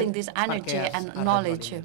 using this energy and knowledge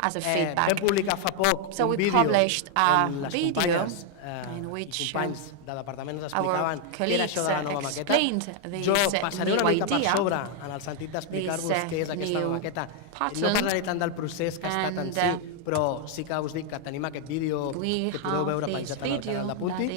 as a feedback. Vam publicar fa poc So un we vídeo published a on les video companyes in i which companys de departament ens our explicaven què era colleagues això de la nova maqueta. explained Jo this passaré new una mica per idea, sobre en el sentit d'explicar-vos què és aquesta nova new maqueta. pattern, No parlaré tant del procés que ha estat en si, però sí que us dic que tenim aquest vídeo que podeu veure penjat en el canal de Punt TIC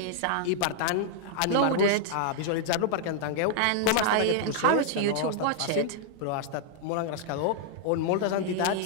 i, per tant, animar-vos a visualitzar-lo perquè entengueu com ha estat aquest procés, que no ha estat fàcil, però ha estat molt engrescador, on moltes entitats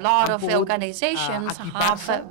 han pogut equipar-se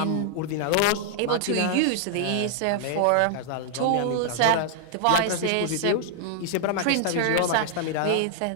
amb ordinadors, màquines, for tools, devices, printers,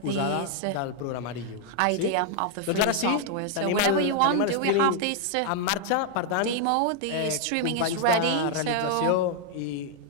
with del programari lliure. idea of the free software. So whenever you want, we have this demo, the streaming is ready. So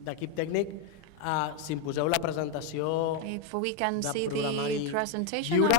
d'equip tècnic, si em poseu la presentació de programari lliure,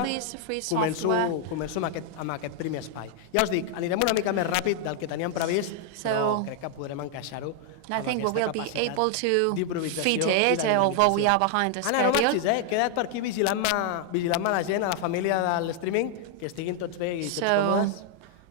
començo amb aquest primer espai. Ja us dic, anirem una mica més ràpid del que teníem previst, però crec que podrem encaixar-ho amb aquesta capacitat d'improvisació i de dinàmica. Anna, no marxis, queda't per aquí vigilant-me la gent, a la família de l'streaming, que estiguin tots bé i tots còmodes.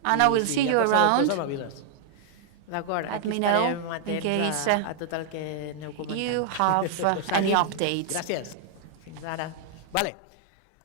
Anna, we'll see you around. D'acord, Let aquí me know estarem in atents case a tot el que aneu comentant. you have any updates. Gràcies. Fins ara. Vale.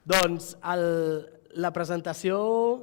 Doncs la presentació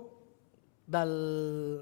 del...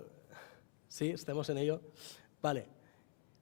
Sí, estamos en ello. Vale.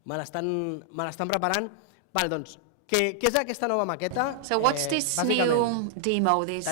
Me l'estan preparant. Vale, doncs, què és aquesta nova maqueta? So what's this new demo, this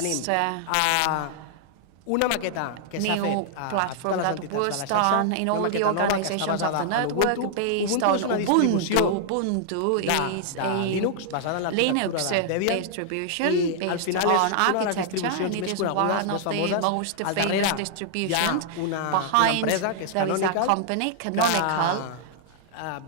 una maqueta que s'ha new fet a platform totes les that entitats de was la xarxa, done in una all the maqueta nova que està organizations of basada the en network Ubuntu. based Ubuntu on és una distribució Ubuntu is de Linux basada en a l'arquitectura de Debian distribution i al based final és on una de les architecture, distribucions and it més is conegudes, one més of the famoses. most Al famous darrere hi ha distributions. una Behind empresa que és there is a company, Canonical,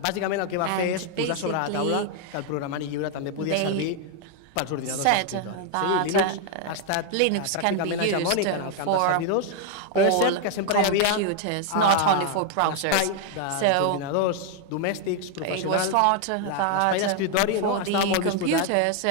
bàsicament el que va fer és posar sobre la taula que el programari lliure també podia servir pels ordinadors d'escriptori. Linux ha estat pràcticament hegemònic en el camp de servidors, però és cert que sempre hi havia l'espai dels ordinadors domèstics, professionals, l'espai d'escriptori estava molt disposat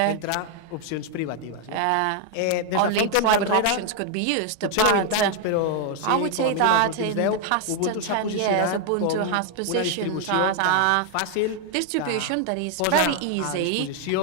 entre opcions privatives. Des de fa un temps enrere, potser no 20 anys, però sí, com a mínim els últims 10, Ubuntu s'ha posicionat com una distribució fàcil, que posa a disposició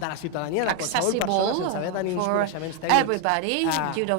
de la ciutadania, de qualsevol persona, sense haver de tenir uns coneixements tècnics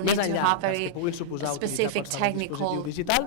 més enllà dels que puguin suposar utilitzar qualsevol dispositiu digital.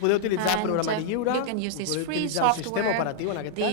Podeu utilitzar el programari lliure, podeu utilitzar el sistema operatiu, en aquest cas, i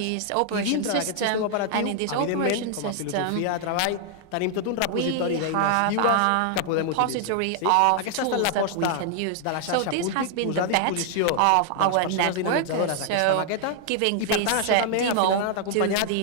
dintre d'aquest sistema operatiu, evidentment, com a filosofia de treball, tenim tot un repositori d'eines lliures que podem utilitzar. Aquesta ha estat l'aposta de la xarxa Punt TIC, posar a disposició de les persones dinamitzadores aquesta maqueta, i per tant això també al final ha anat acompanyat de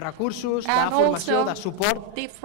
recursos, de formació, de suport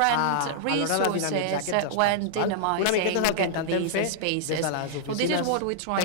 a l'hora de dinamitzar aquests espais. Una miqueta és el que intentem fer des de les oficines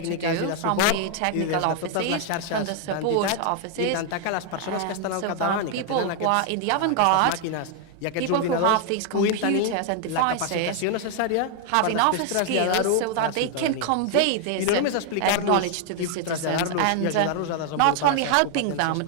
tècniques i de suport i des de totes les xarxes d'entitats, intentar que les persones que estan al capdavant i que tenen aquestes màquines i aquests ordinadors puguin tenir la capacitació necessària per després traslladar-ho a la ciutadania. I no només explicar-los i traslladar-los i ajudar-los a desenvolupar les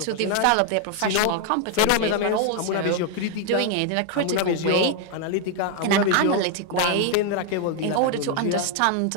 seves professionals, sinó fer-ho a més amb una visió crítica, amb una visió analítica, amb una visió d'entendre què vol dir la tecnologia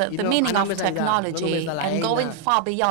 i no anar més enllà, no només de l'eina ofimàtica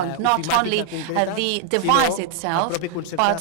concreta, sinó el propi concepte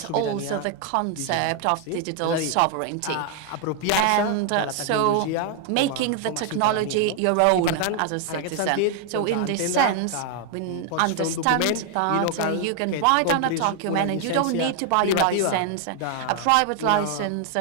de sobirania. And so making the technology your own as a citizen. So in this sense, we understand that you can write down a document and you don't need to buy a license, a private license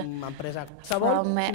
from a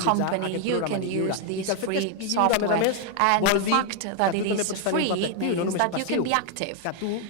company. You can use this free software. And the fact that it is free means that you can be active. So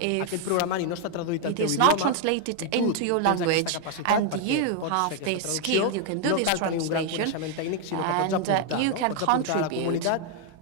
if it is not translated into your language and you have this skill, you can do this translation and you can contribute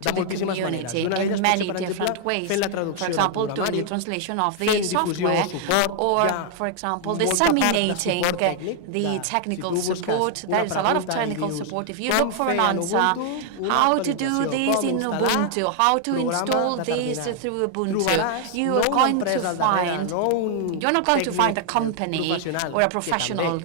to the moltíssimes maneres. community I una in d'elles pot many ser, per different exemple, ways. fent la For traducció del example, doing programari, the translation of the fent difusió o software, suport, or, hi ha for example, molta part de disseminating suport tècnic, the de, technical si tu busques support. una There is a lot of pregunta i technical dius, support. If you com look for an fer en answer, Ubuntu una how to do actualització, this com in instal·lar Ubuntu, how to programa install this determinat. through Ubuntu, Trobaràs you no are una going to empresa al darrere, find, no un you're not going to find a tècnic company professional, or a que professional també,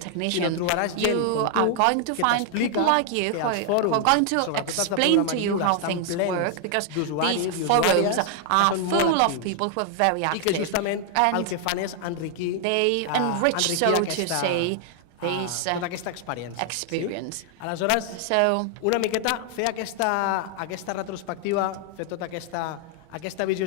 technician. sinó trobaràs gent You com are tu going to que find t'explica people like you que who els are fòrums, going to sobretot els de explain to programari you lliure, how estan things plens work, because d'usuaris these i forums usuàries are que són full molt of actius people who are very i que active. justament el And que fan és enriquir, they enrich, so to aquesta, say, this tota aquesta experiència. experience. Sí? Aleshores, So, una miqueta fer aquesta retrospectiva, fer tota aquesta visió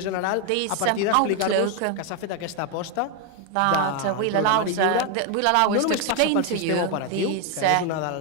general This, a partir d'explicar-vos outlook que s'ha fet aquesta aposta that will allow us to explain to you this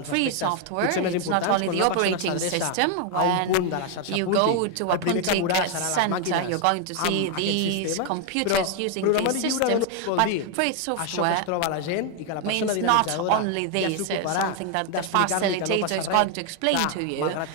free software. It's not only the operating system. When you go to a Punt TIC center, you're going to see these computers using these systems, but free software means not only this, something that the facilitator is going to explain to you, that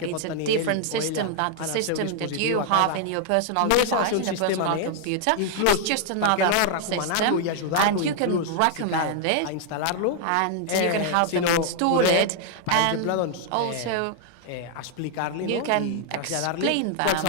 it's a different system than the system that you have in your personal device, in a personal computer. It's just another system, and you can recommend it, and you can help them install it, and also you can explain them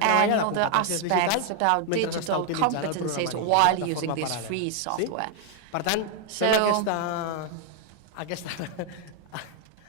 any other aspects about digital competencies while using this free software. Per tant, fem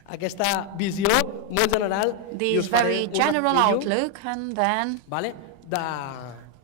aquesta visió molt general i us faré very general outlook, and then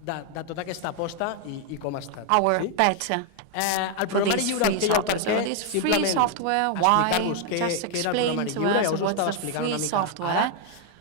de tota aquesta aposta i com ha estat. our bet El for programari this lliure, free el que hi ha el software. So perquè, this free simplement software, why? explicar-vos què Just era el explain programari to lliure, us ja us ho what's estava the explicant una free mica software.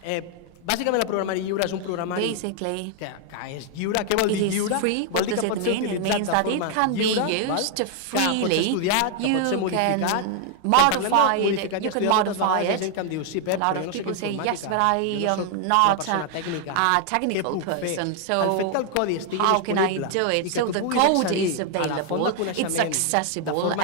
ara. Bàsicament el programari lliure és un programari Basically, que és lliure. Què vol it dir is lliure? free. Vol What dir does que it pot ser mean? It utilitzat means de that it forma can be lliure, used que pot ser freely. estudiat, que pot ser You modificat. can Quan parlem de modify it. modificat i You can estudiat, moltes modify vegades hi ha it. gent que em diu, sí, A Pep, lot però jo of no soc people say, informàtica. yes, but I Jo no am soc una not persona tècnica. a Què technical puc fer? person, El so fet que el codi estigui how can I disponible do i it? que So tu the puguis code accedir is a la font available, de it's coneixement de accessible, forma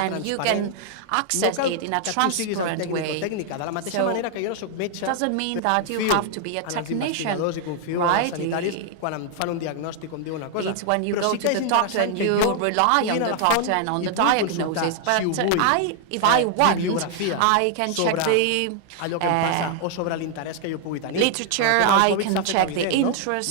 and you can transparent, access no cal it in a que tu siguis el transparent tècnic o way. tècnica. De la mateixa So manera que jo no soc metge, doesn't mean that you confio have to be a en els technician, investigadors i confio en els right? sanitaris quan em fan un diagnòstic o em diuen una cosa. It's when you Però go sí to que és the doctor interessant and que you jo rely pugui on anar the a la font doctor and on i the pugui diagnosis. consultar, si ho But vull, if I want, bibliografia I can check sobre the allò que em passa o sobre l'interès que jo pugui tenir. literature, I can check the interest.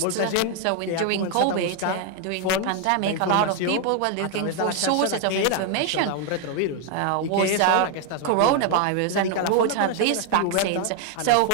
So during COVID, during the pandemic, a lot of people were looking for sources of information. Was coronavirus and what are these vaccines? So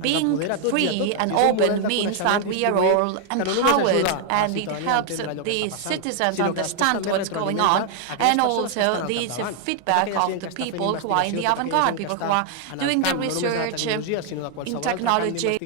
being free and open means that we are all empowered, and it helps the citizens understand what's going on, and also this feedback of the people who are in the avant-garde, people who are doing the research in technology,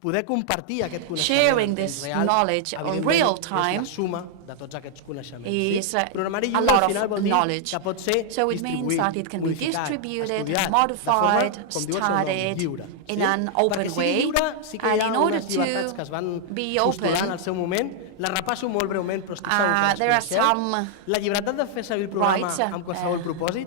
poder compartir aquest coneixement sharing this knowledge on real time és la suma de tots aquests coneixements. is a Programari lot lliure al final of vol dir knowledge. que pot ser So it means distribuït, that it can be modificat, distributed, estudiat, modified, de forma, com diu el seu nom, studied lliure. in an open Perquè sigui way, lliure, sí que hi and ha in order unes llibertats to que es van be postular open, en el seu moment. Les repasso molt breument, però estic segur que there are les coneixeu. some La llibertat de fer servir el programa rights. amb qualsevol propòsit.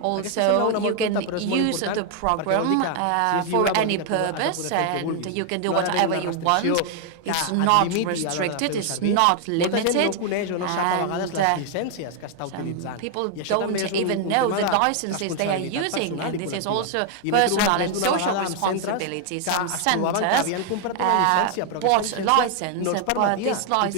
Aquesta sembla Also, una you molt can curta, però és molt use important, the perquè vol program dir que si és for lliure vol any dir que tu has de purpose, poder fer el que and vulguis. you can do No ha d'haver whatever una you want. restricció It's que et not limiti a l'hora de restricted, fer-ho it's servir. not Molta gent no limited, coneix o no sap a vegades and les llicències que està some utilitzant. people I això també don't és un even know tema the de licenses they are responsabilitat using, personal and i this is col·lectiva. also I m'he trobat personal més and d'una social vegada amb centres responsibility. que Some es trobaven que centers havien comprat una llicència, però bought aquesta llicència license, no els but permetia this license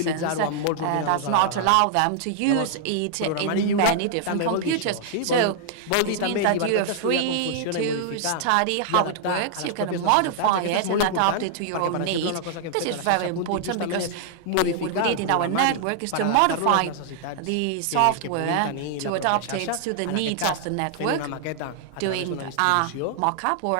utilitzar-ho amb molts ordinadors does a la not vegada. allow them to Llavors, use it programari in lliure many different també vol dir computers. això, sí? So Vol dir this també means that you llibertat are d'estudiar com free funciona i to modificar study i how it adaptar a works. les You can pròpies modify necessitats. Aquesta és it molt and adapt important, it to your perquè, own per exemple, needs. una cosa que hem This fet is a la very xarxa Punt TIC important justament because és what we modificar did in our el programari network is per to adaptar-lo a modify les necessitats the que software pugui tenir to la adapt pròpia it xarxa. to the En needs aquest of the cas, fent network, una maqueta a través doing d'una a distribució mock-up or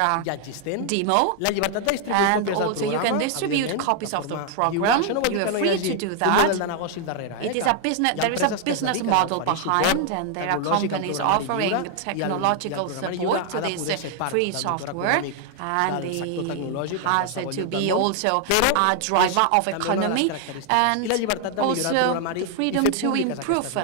a ja existent. demo, La llibertat de distribuir and còpies del also you programa, can distribute evidentment, copies de of the forma lliure. program. Això no vol dir You que are no hi free hagi to do un that. model de negoci al darrere. It is a business. There is a business model behind, and there are companies offering technological support to this free software, and it has to be also a driver of economy, and also the freedom freedom to improve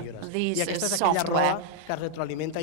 this software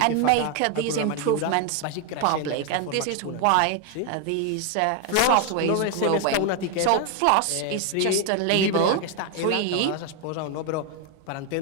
and make these improvements public. And this is why this software is growing. So FLOSS is just a label, free,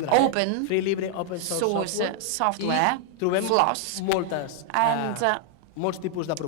open source software, FLOSS, and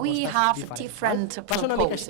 we have different proposals.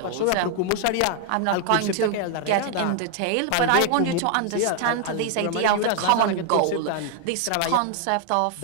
I'm not going to get in detail, but I want you to understand this idea of the common goal, this concept of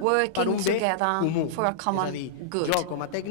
working together for a common good.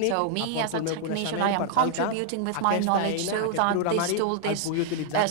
So me as a technician, I am contributing with my knowledge so that this tool, this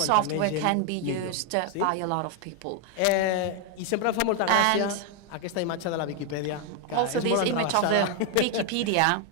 software can be used by a lot of people. And aquesta imatge de la Viquipèdia, que also és this molt image of the enrevessada. Wikipedia,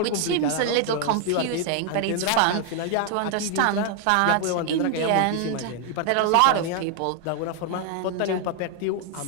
which seems a little confusing, but it's fun to understand that in the end there are a lot of people and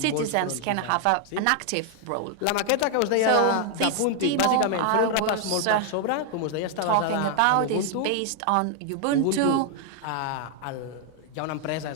citizens can have an active role. La maqueta que us deia de Punt TIC, bàsicament, fer un repàs molt per sobre, com us deia, està basada en is Ubuntu. based on Ubuntu. Hi ha una empresa,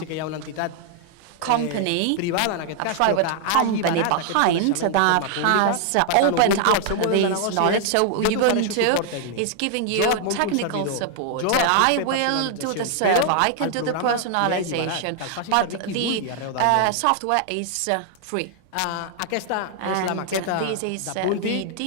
sí que hi ha una entitat company, privada, en aquest a cas, private company behind that has opened up this knowledge. So Ubuntu is giving you technical support. I will do the server, I can do the personalization, but the software is free. Aquesta és la maqueta de Punt TIC.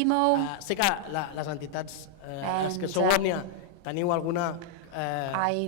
Sé que les entitats, les que sou Òmnia, teniu alguna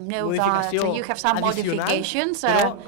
modificació addicional, però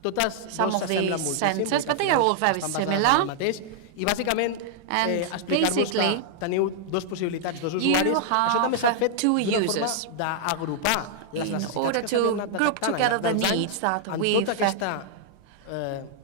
totes dues s'assemblen moltíssim, but they are all very similar. I bàsicament explicar-vos que teniu dues possibilitats, dos usuaris. Això també s'ha fet d'una forma d'agrupar les necessitats que s'han anat detectant al llarg dels anys en tota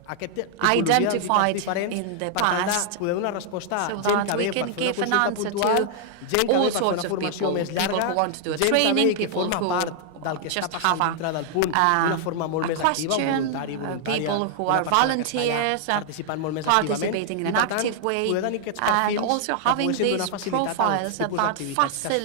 aquesta identified in the past, poder donar resposta a so gent que ve per fer una consulta puntual, gent que ve per fer una formació més llarga, gent que ve i que forma part del que està passant dintre del punt d'una forma molt més activa, voluntari, voluntària, una persona que està participant molt més activament, i per tant, poder tenir aquests perfils que poguessin donar facilitat als tipus d'activitats que es feien.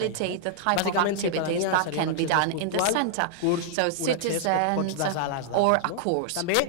Bàsicament, ciutadania seria un accés puntual, curs, un accés que pots desar a les dades. També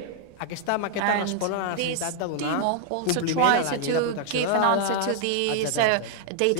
aquesta maqueta respon a la necessitat de donar compliment a la llei de protecció de dades, etc.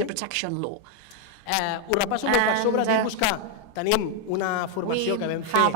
Us repasso molt per sobre, dir-vos que tenim una formació que vam fer,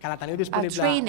que la teniu disponible al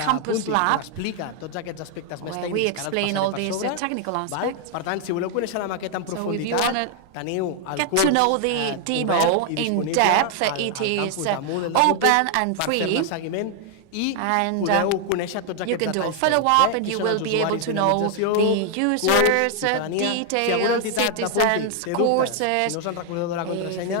Campus Lab, que explica tots aquests aspectes més tècnics que ara us passaré per sobre. Per tant, si voleu conèixer la maqueta en profunditat, teniu el curs obert i disponible al Campus de Moodle per fer-ne seguiment i podeu conèixer tots aquests detalls tècnics, qui són els usuaris d'organització, curs, ciutadania. Si alguna entitat de Punt TIC té dubtes, si no se'n recordeu de la contrasenya,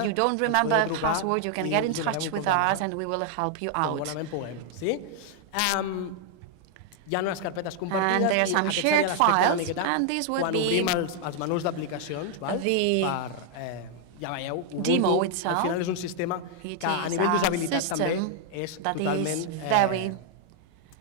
ens podeu trucar i us ajudarem com bonament puguem. Hi ha unes carpetes compartides i aquest seria l'aspecte una miqueta quan obrim els menús d'aplicacions, ja veieu, Ubuntu al final és un sistema que a nivell d'usabilitat també és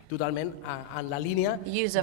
totalment en la línia dels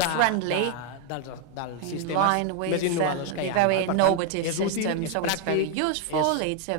sistemes més innovadors que hi ha. Per tant, és útil, és pràctic, és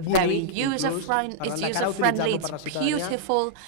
bonic, per tant, de cara a utilitzar-lo per la ciutadania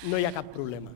no hi ha cap problema.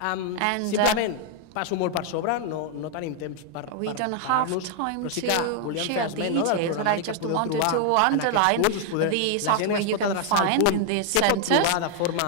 Simplement, passo molt per sobre, no tenim temps per parlar-nos, però sí que volíem fer esment del programari que podeu trobar en aquest curs. La gent es pot adreçar al punt, què pot trobar de forma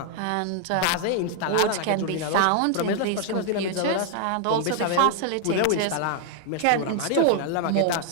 base, instal·lada en aquests ordinadors, però més les persones dinamitzadores, com bé sabeu, podeu instal·lar més programari. Al final la maqueta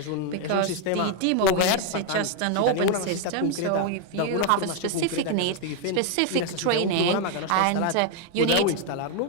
és un sistema obert, per tant, si teniu una necessitat concreta d'alguna formació concreta que s'estigui fent i necessiteu un programa que no està instal·lat, podeu instal·lar-lo.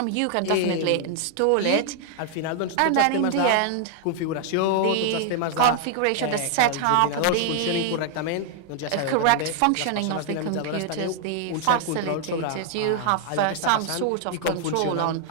You can definitely install it, and then in the end, the configuration, the setup, the correct functioning of the computers, the facilitators, you have some sort of control on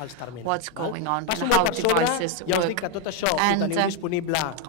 what's going on and how devices work. And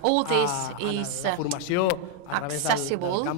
all this is accessible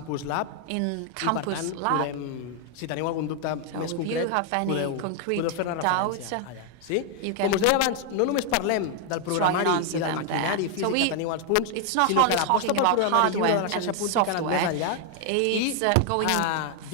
in Campus Lab. Si teniu algun dubte més concret, podeu fer-ne referència allà. Com us deia abans, no només parlem del programari i del maquinari físic que teniu als punts, sinó que l'aposta pel programari lliure de la xarxa Punt TIC ha anat més enllà i hi ha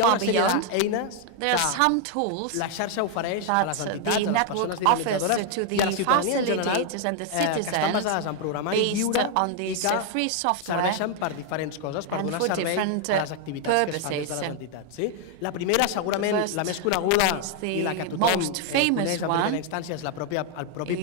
una sèrie d'eines que la xarxa ofereix a les entitats, a les persones dinamitzadores i a la ciutadania en general que estan basades en programari lliure i que serveixen per diferents coses, per donar servei a les activitats que es fan des de les entitats. La primera, segurament la més coneguda i la que tothom coneix en primera instància, és el propi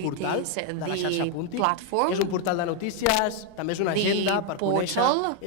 portal de la xarxa Punt TIC. És un portal de notícies, també és una agenda per conèixer,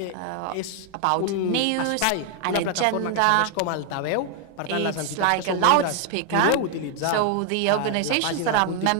és un espai, una plataforma que serveix com a altaveu, per tant les entitats que són membres podeu utilitzar la pàgina de Punt TIC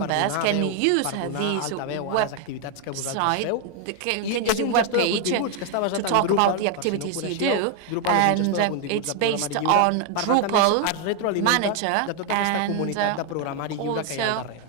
per donar altaveu a les activitats que vosaltres feu, i és un gestor de continguts que està basat en Drupal, per si no ho coneixeu. Drupal és un gestor de continguts de programari lliure, per tant també es retroalimenta de tota aquesta comunitat de programari lliure que hi ha al darrere.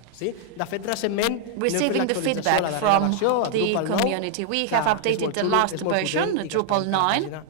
De fet, recentment receiving the feedback from the community. We have updated the last version, Drupal 9,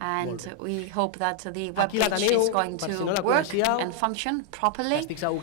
and we hope that the web page is going to work and function properly. So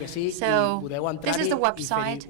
this is the website.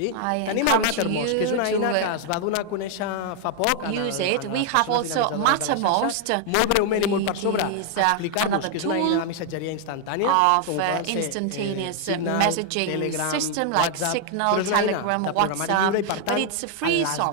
Tenim el Mattermost, que és una eina que es va donar a conèixer fa poc en les persones dinamitzadores de la xarxa. Molt breument i molt per sobre, explicar-vos que és una eina de missatgeria instantània, com poden ser Signal, Telegram, WhatsApp, però és una eina de programari lliure i, per tant, a les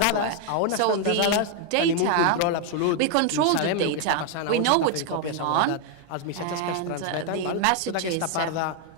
dades, a on estan desades, tenim un control absolut. I sabem el que està passant, on s'està fent còpia de seguretat, els missatges que es transmeten, tota aquesta part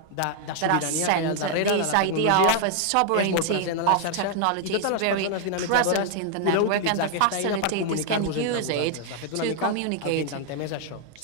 de sobirania que hi ha al darrere, de la tecnologia, és molt present a la xarxa i totes les persones dinamitzadores podeu utilitzar aquesta eina per comunicar-vos entre vosaltres. De fet, una mica el que intentem és això, que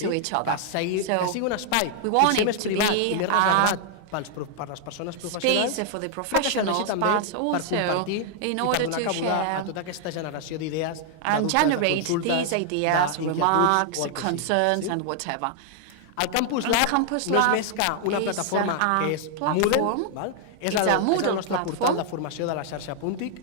sigui un espai potser més privat i més reservat per les persones professionals, però que serveixi també per compartir i per donar cabuda a tota aquesta generació d'idees, de dubtes, de consultes, d'inquietuds o el que sigui. El Campus Lab no és més que una plataforma que és Moodle, és el nostre portal de formació de la xarxa Punt TIC,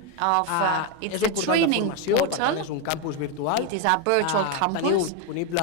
és un portal de formació, per tant és un campus virtual, teniu disponible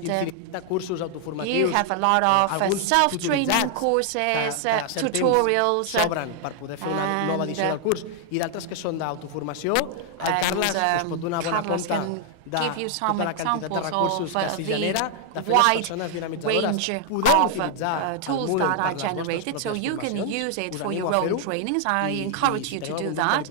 infinitat de cursos autoformatius, alguns tutoritzats, que cada cert temps s'obren per poder fer una nova edició del curs, i d'altres que són d'autoformació. El Carles us pot donar bona compte de tota la quantitat de recursos que s'hi genera. De fet, les persones dinamitzadores podeu utilitzar el Moodle per les vostres pròpies formacions. For your own trainings. I encourage you to do that,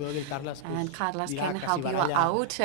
and Carlos can help you out.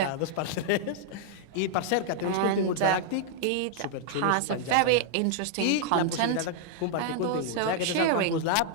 I per cert, que té uns continguts didàctics superxulos penjats. I la possibilitat de compartir continguts. Aquest és el Campus Lab.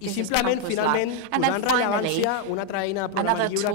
I simplement, finalment, posar en rellevància una altra eina de programari lliure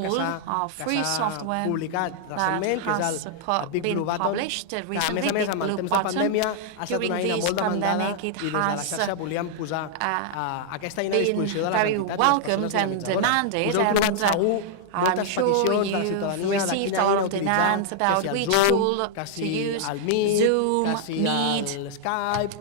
que s'ha publicat recentment, que és el Big Blue Button, que a més amb el temps de pandèmia ha estat una eina molt demandada i des de la xarxa volíem posar aquesta eina a disposició de les entitats i les persones dinamitzadores. Us heu trobat segur moltes peticions de la ciutadania de quina eina utilitzar, que si el Zoom, que si el Meet, que si el Skype.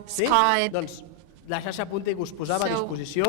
Doncs la xarxa Punt TIC us posava a disposició,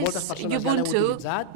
moltes persones ja l'heu utilitzat,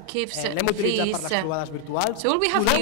l'hem utilitzat per les trobades virtuals, podeu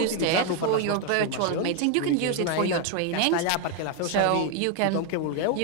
utilitzar-lo per les vostres formacions, és una eina que està allà perquè la feu servir tothom que vulgueu, i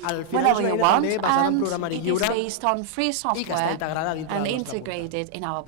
al final és una eina també basada en programari lliure i que està integrada dintre del nostre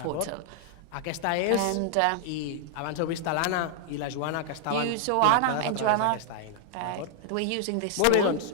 portal. Aquesta és, i abans heu vist l'Anna i la Joana que estaven connectades a través d'aquesta eina. Molt bé, doncs,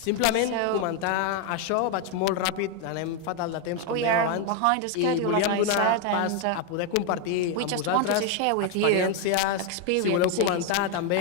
simplement comentar això, vaig molt ràpid, anem fatal de temps, com dèiem abans, i volíem donar pas a poder compartir amb vosaltres experiències, si voleu comentar també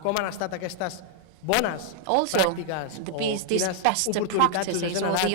com han estat aquestes bones pràctiques o quines oportunitats us ha generat a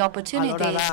l'hora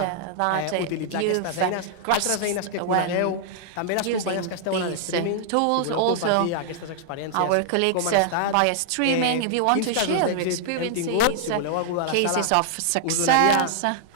d'utilitzar aquestes eines, altres eines que conegueu, també les companyes que esteu en el streaming, si voleu compartir aquestes experiències, com han estat, quins casos d'èxit hem tingut, si voleu algú de la sala, us donaria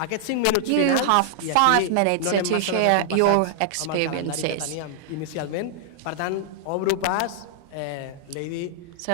aquests 5 minuts finals i aquí no anem massa desenvolupats amb el calendari que teníem inicialment. Per tant, obro pas, Lady, si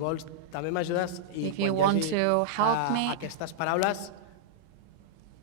vols, també m'ajudes i quan hi hagi aquestes paraules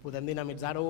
podem dinamitzar-ho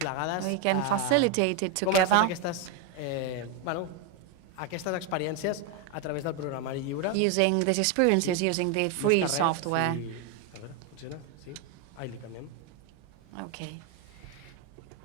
plegades. Com han estat aquestes experiències a través del programari lliure? Using these experiences using the free software. A veure, funciona? Sí? Ai, li canviem. Okay.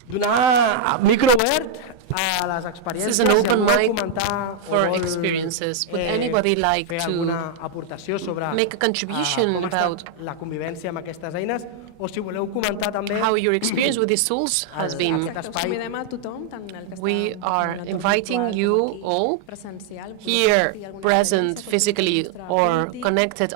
Donar micro obert a les This experiències. is an si open algú vol mic comentar o for vol, experiences. Would anybody like fer to alguna aportació sobre make a contribution com ha about estat la convivència amb aquestes eines, o si voleu comentar també how your experience with these tools has been? aquest espai. Convidem a tothom, tant el que We està are en l'entorn inviting virtual you com aquí all presencial, poder here compartir alguna present experiència, physically compartir or el nostre Punt TIC, connected de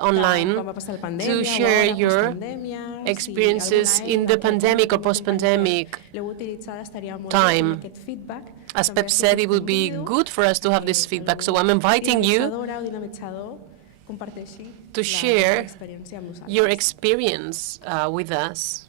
online com va passar la pandèmia, to o share ara, your postpandèmia, si experiences alguna in the eina que pandemic or alguns post-pandemic companys l'heu utilitzada, estaria molt time. bé amb aquest feedback. As També Pep si said, teniu it would be vídeo, good for us to have this feedback. So I'm inviting you dinamitzadora o dinamitzador, comparteixi to la share experiència amb nosaltres. your experience with us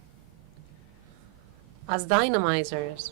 as dynamizers.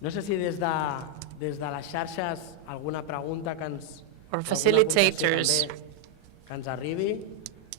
No sé si des de les xarxes alguna pregunta que ens... Or alguna facilitators. aportació també que ens arribi.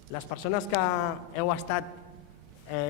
Les persones que heu estat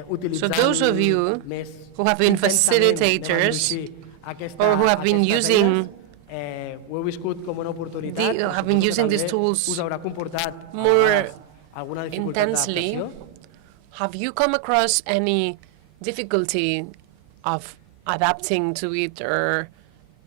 utilitzant So those of you més who have been intensament, facilitators anem a dir així, or who have been aquestes using eines, ho heu viscut com una oportunitat. have been suposo que using these també tools us haurà comportat a more vegades alguna dificultat intensely. d'adaptació. Have you come across any difficulty of adapting to it or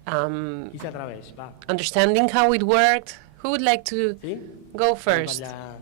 Qui s'atreveix? Va. understanding how it worked? Who would like to Sí? go first? Allà.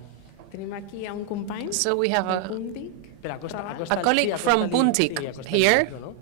Tenim aquí a un company So we have del a, Punt TIC. Espera, A colleague from Punt TIC here. no?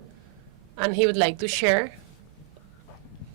and he would like to share.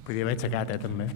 Podria haver aixecat, també.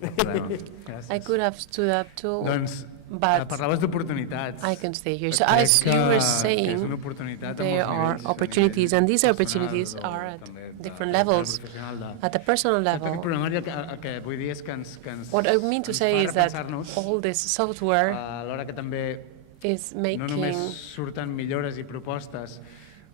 No problema. Gràcies. I could have stood up too, Doncs, but parlaves d'oportunitats. I can stay here. So Crec as you were que és saying, una oportunitat a there molts are nivells, opportunities, a and these nivell opportunities personal are o at també different de levels. professional de- At the personal Tot aquest level, programari el que vull dir és que ens what I mean to ens say fa is that repensar-nos, all this software alhora que també is no només making surten millores i propostes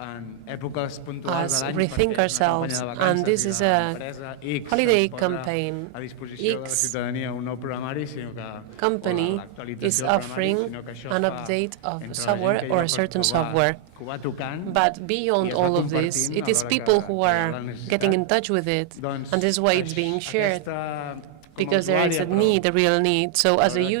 en èpoques puntuals us de l'any, rethink perquè és una ourselves, campanya de and vacances this i is a l'empresa X holiday ens posa campaign. a disposició de la X ciutadania un nou programari, sinó que company o l'actualització is del programari, offering sinó que això an fa update of entre la software gent que or hi a va certain per trobar, software. que ho va tocant, But beyond i es va all of this, compartint it is alhora people que who hi ha are la necessitat. getting in touch with it, Doncs, and this is why it's being shared, com because there is a usuària, però need, a real need. So as a alhora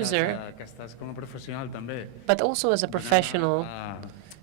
user, que estàs com a professional també, but also as a professional a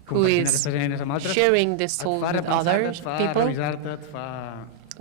who compartint is aquestes eines amb altres, sharing these et tools fa with repensar-te, other et fa people, revisar-te, et fa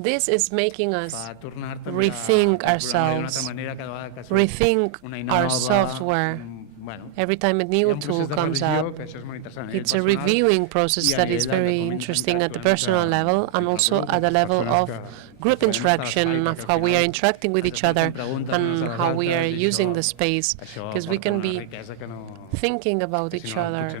this is making us tornar també rethink a programar d'una ourselves, altra manera cada vegada que surt rethink una eina our nova, software. bueno, Every time a hi ha new un tool procés de comes revisió up, que això és molt interessant, it's a personal, reviewing process i a that is nivell de very com interesting at the interactuem personal entre- level and entre also grup, at the level persones of que group podem estar a interaction, l'espai, of perquè how al we are final interacting with ens each fem other preguntes and unes a les how we altres are i using això- the space, això because we aporta can una be riquesa que no, thinking about si each no, other potser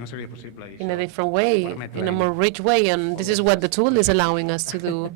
no seria possible, i in a això different way, permet in a l'eina. more rich way, and this is what the tool is allowing us to do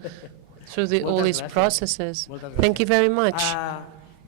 through all Moltes these gràcies. processes. Moltes Thank you very much.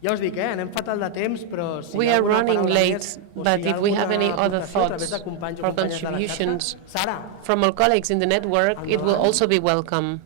Ja us dic, anem fatal de temps, però si We hi ha are alguna running paraula late, més, o but si hi ha if we have alguna any other aportació a través de thoughts companys o or companyes de la contributions xarxa, Sara, from our colleagues in the network, it will Endavant. also be welcome.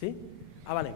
sí? Vale.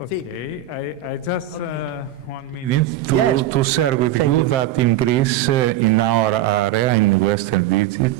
Okay, I just 1 minute Yes. to share with you that in Greece, in our area, in Western Digit,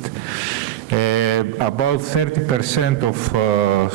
about 30% of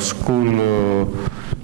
school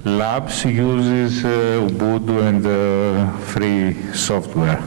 labs uses Ubuntu and free software.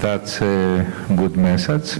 That's a good message.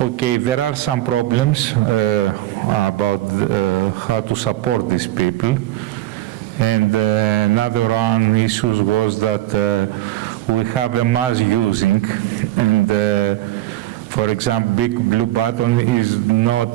Okay, there are some problems about how to support these people. And another one issue was that we have a mass using, and for example, Big Blue Button is not,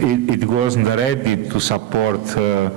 it wasn't ready to support a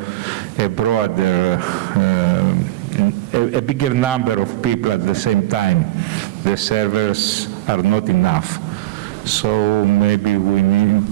broader, a bigger number of people at the same time. The servers are not enough. So maybe we need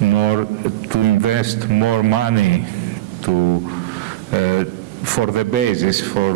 more to invest more money to for the basis, for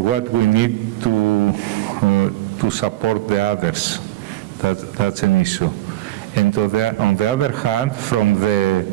what we need to support the others. That's an issue. And on the other hand, from the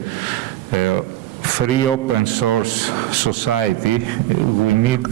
free open source society, we need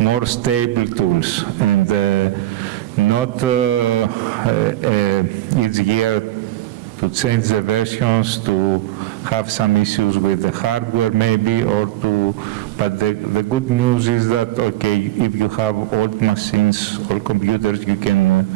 more stable tools, and not each year to change the versions, to have some issues with the hardware maybe, but the good news is that, okay, if you have old machines or computers, you can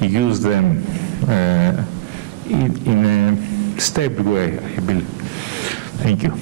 use them in a stable way, I believe. Thank you.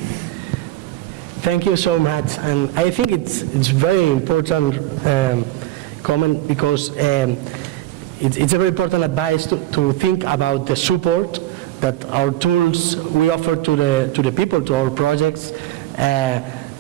Thank you so much. And I think it's very important comment because it's a very important advice to think about the support that our tools we offer to the people, to our projects,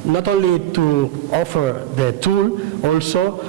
not only to offer the tool, also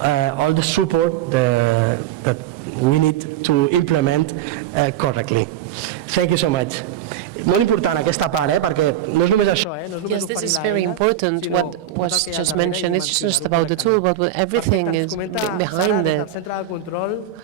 all the support that we need to implement correctly. Thank you so much. Molt important aquesta part, perquè no és només això, no és només Yes, this oferir is la very eina, important. sinó What tot was el que hi ha just darrere mentioned i is dimensió just about the tool, but everything is behind it.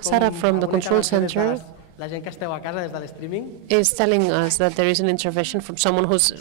Sarah from the control center la gent que esteu a casa des de l'streaming, is telling us that there is an intervention from someone who's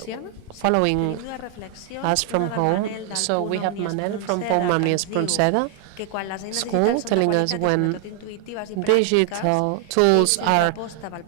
following us from home. So we have Manel from Home Omni Espronceda School telling us when digital tools are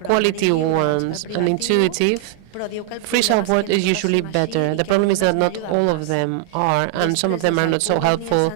quality ones and intuitive, free software is usually better. The problem is that not all of them are, and some of them are not so helpful.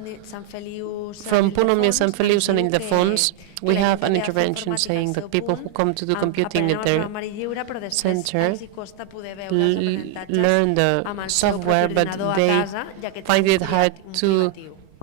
From Punt Omni Sant Felius and Ildefons, we have an intervention saying that people who come to do computing at their center learn the software, but they find it hard to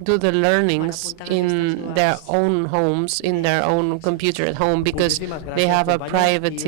do the learnings in their own homes, in their own computer at home, because they have a private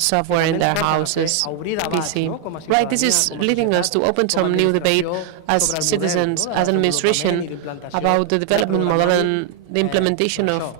software in their houses, PC. Right, this is leading us to open some new debate as citizens, as an administration, about the development model and the implementation of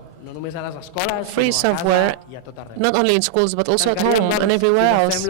free software, not only in schools, but also at home and everywhere else.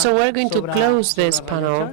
So we're going to close this panel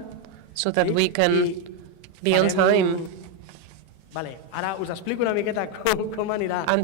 so that we can be on time. And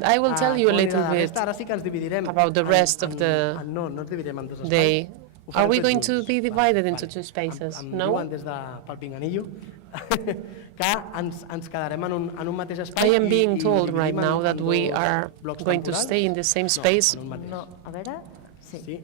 I will tell you a little bit about the rest of the day. Are we going to be divided into two spaces? No? I am being told right now that we are going to stay in the same space. No, a veure, sí.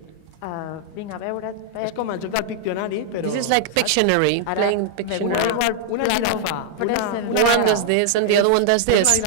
Vinc a veure, És com el joc del Pictionary, però... This is like Pictionary, playing Pictionary. Una girafa, One does this and the other one does this.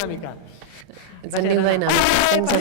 It's a new dynamic. Things are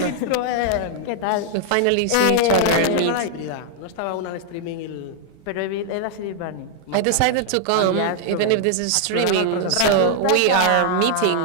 què tal? we finally see each other and meet. No estava una al streaming i el... Però he decidit venir. I decided to come, even if this is streaming, so we are meeting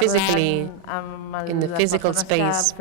physically in the physical space.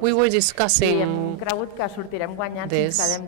We were discussing this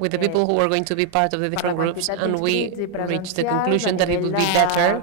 with the people who are going to be part of the different groups, and we reached the conclusion that it would be better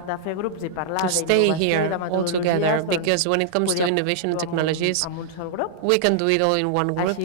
to stay here all together, because when it comes to innovation and technologies, we can do it all in one group.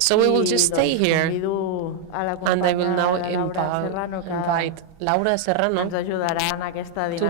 So we will just stay here, and I will now invite Laura Serrano to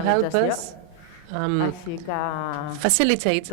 help us facilitate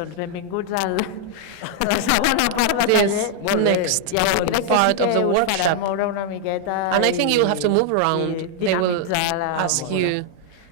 this next part of the workshop. And I think you will have to move around. They will ask you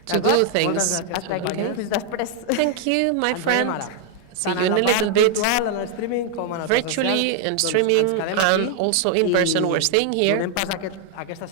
to do things. Okay? Thank you, my friend. See you in a little bit, virtually and streaming, and also in person. We're staying here,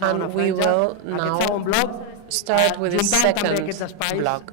and we will now start with the second block,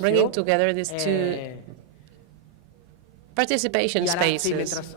bringing together these two participation spaces.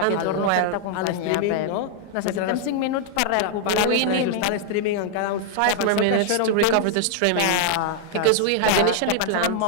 And torno a l'streaming, no? Necessitem 5 minuts per recuperar we need 5 more minutes to recover the streaming, because we had initially planned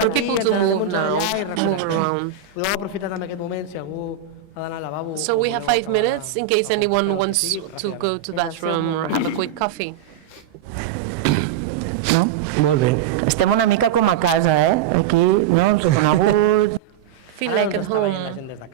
for people to move now, move around. So we have 5 minutes in case anyone wants to go to the bathroom or have a quick coffee. No? Molt bé. Estem una mica com a casa, Aquí, no? Els coneguts. Feel like at home.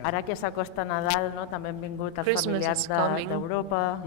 Ara que s'acosta Nadal, no? També han vingut els Christmas familiars is coming. d'Europa.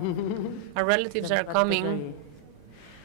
Our relatives are coming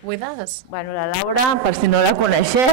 with us. Bueno, la Laura, per si no la coneixeu,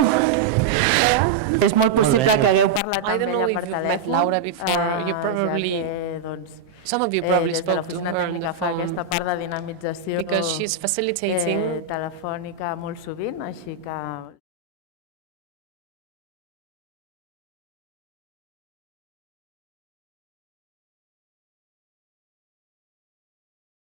és molt possible que hagueu parlat I amb don't know ella if per you've telèfon. met Laura before. You probably, ja que, doncs, some of you probably des de spoke to l'oficina her on tècnica the fa phone, aquesta part de dinamització because she's facilitating telefònica molt sovint, així que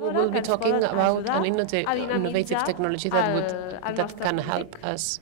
We will be talking about an innovative technology that can help us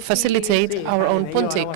facilitate our own Punt TIC.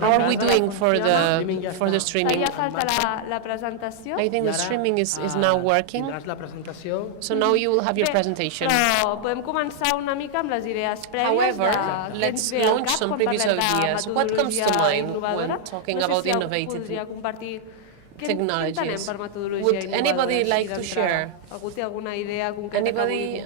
How are we doing for the streaming? I think the streaming is now working. So now you will have your presentation. However, let's launch some previous ideas. What comes to mind when talking about innovative technologies? Would anybody like to share? Anybody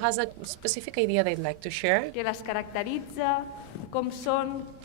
has a specific idea they'd like to share?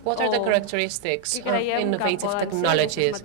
What are the characteristics of innovative technologies?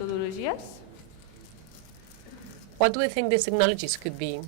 What do you think these technologies could be?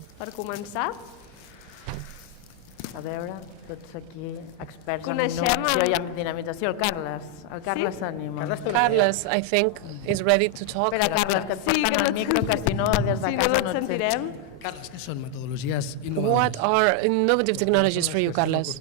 A veure, tots aquí experts en innovació i en dinamització. El Carles s'anima. Carles, I think, is ready to talk. Espera, Carles, que et porten el micro, que si no, des de casa no et sentirem. Carles, què són metodologies innovadores? What are innovative technologies for you, Carles?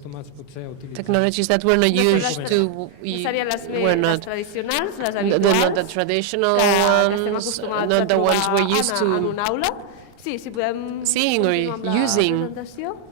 Technologies that we're not used to, we're not the traditional ones, not the ones we're used to seeing or using.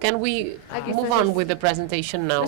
Can we move on with the presentation now?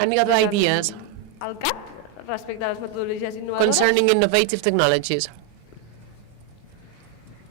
Any other ideas concerning innovative technologies?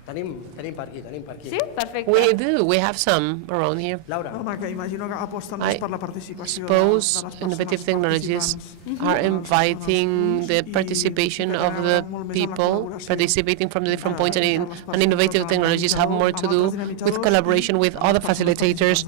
Tenim per aquí. Sí? Perfecte. We do. We have some around here. Laura. Home, que imagino que aposten més per la participació de Suppose les innovative persones technologies participants. are inviting the participation of the people participating from the different points, and innovative technologies have more to do with collaboration with other facilitators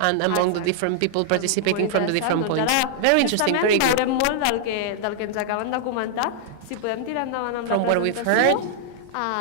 and among the different people participating from the different points. Very interesting, very good. Veurem molt del que ens acaben de comentar. Si podem tirar endavant amb From la what we've heard, presentació,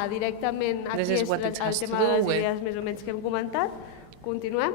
directament aquí this is és what el it has to tema do de les with. idees més o menys que hem comentat. Continuem.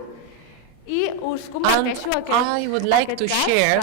I us And comparteixo I would like to share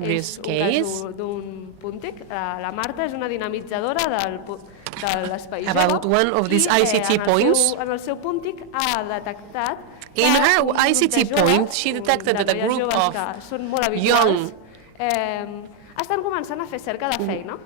és this un case cas d'un Punt TIC. La Marta és una dinamitzadora de l'espai jove. about one of these ICT points. En el seu Punt TIC ha detectat que In her un grup de ICT joves, point, she detected that a de group joves of que són molt young estan començant a fer cerca de feina.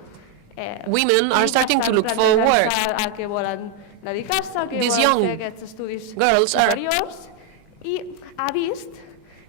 women are starting to look for work. A què volen dedicar-se, a què These volen young fer aquests estudis girls are superiors, i ha vist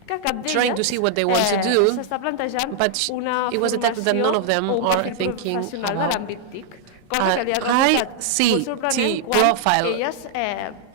que cap trying to see what they want to d'elles do, s'està plantejant but una it was detected that none of them formació o un are perfil thinking professional de about l'àmbit TIC, cosa que li ha resultat molt ICT sorprenent quan profile elles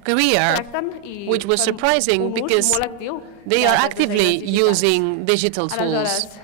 career, tracten i which was fan surprising un ús because molt actiu they are d'aquestes actively eines digitals. using digital tools Aleshores,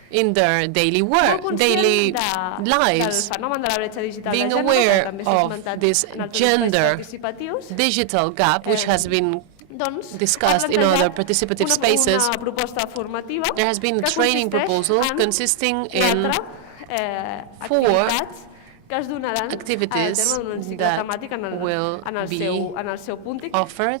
in their daily work, molt daily conscient lives, del fenomen de la bretxa digital being de gènere, aware que també s'ha of esmentat this en altres gender espais participatius, digital gap, which has been doncs, discussed in ha plantejat other participative spaces. una proposta formativa There has been a que training consisteix proposal en consisting in 4 activitats que es donaran activities al terme d'un cicle that temàtic will en el seu Punt TIC offered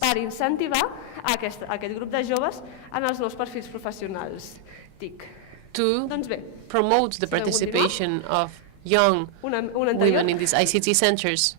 per incentivar aquest grup de joves en els nous perfils professionals TIC. to Doncs bé, promote the participation of young un anterior. women in these ICT centers.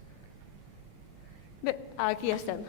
Bé, aquí estem.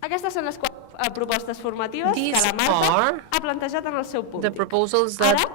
Aquestes són les 4 propostes formatives que These la Marta are ha plantejat en el seu Punt The TIC. proposals Ara that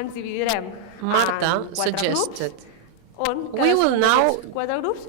ens dividirem Marta en 4 suggested. grups, on We will cadascun now d'aquests 4 grups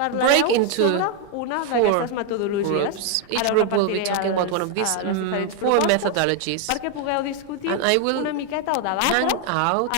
break parlareu into sobre una 4 d'aquestes metodologies. groups. Each Ara group will be repartiré talking about one of these les diferents 4 propostes methodologies. perquè pugueu discutir And I will una miqueta o hang debatre out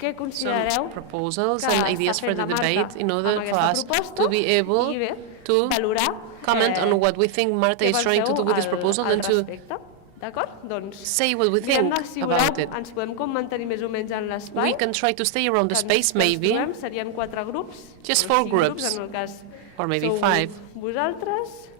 què considereu some proposals que and està ideas for fent the la Marta debate in amb order for aquesta us proposta to be able i bé, to valorar comment on what we think Marta què is trying to do with this penseu proposal al and to respecte. D'acord? Doncs, say what we think si about voleu, it. ens podem com mantenir més o menys en l'espai. We can try to stay around the que space, ens maybe, trobem. Serien 4 grups. Just o 4 5 groups, en el cas or maybe sou 5. vosaltres.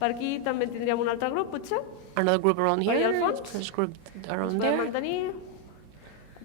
Per aquí també tindríem un altre grup, potser. Another group around Per allà here, al fons. first group Ens around podem there. mantenir.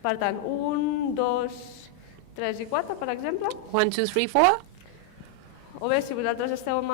Per tant, 1, 2, 3 i 4, per exemple. 1, 2, 3, 4. O bé, si vosaltres esteu amb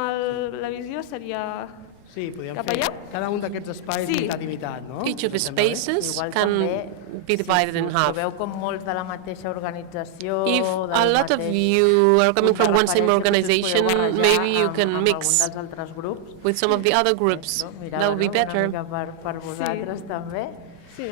la visió, seria Sí, podríem cap fer allà. cada un d'aquests espais Sí. mitat i mitat, no? Each of the Us sembla bé? spaces Igual can també, be divided si in us half. trobeu com molts de la mateixa organització, If del a lot of mateix you are coming punt de from one same referència, organization, potser us podeu maybe you barrejar can amb mix algun dels altres grups. with some of the other groups. No? That would be Una better. mica per vosaltres també. Sí,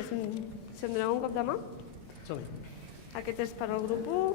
si em doneu un cop de mà. Som-hi. Aquest és per al grup 1,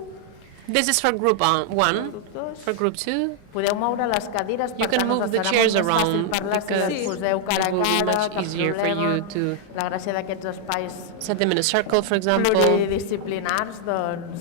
This is for group 1. grup 2, For group 2, podeu moure les cadires, you per can tant us move the serà chairs molt més fàcil around parlar si because les poseu cara a it will be cara, much cap easier for problema. you to La gràcia d'aquests espais set them in a circle, for example, pluridisciplinars, doncs...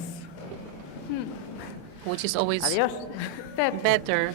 which is always Adiós. better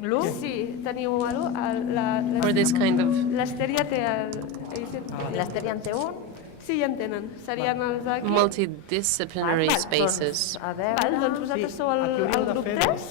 L'1? Sí, teniu l'1. for this kind of... L'Ester ja té el... L'Ester ja en té un? Sí, ja en tenen. Serien els d'aquí. multidisciplinary spaces. A veure... Val, doncs vosaltres sou el grup 3,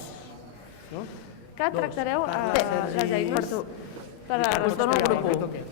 que tractareu les eines per a Us dono el grup 1.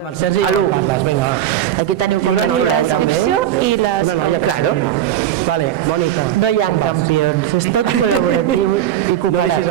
Amb el Sergi parles, vinga, va. Aquí teniu com teniu la també. descripció i les... Una noia, claro. Vale, Mònica. No hi ha campions, és tot col·laboratiu i cooperat.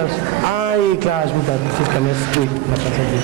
Ai, clar, és veritat. Si és que més... Ui, m'ha passat aquí.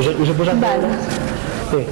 Us he posat... Vale. Sí.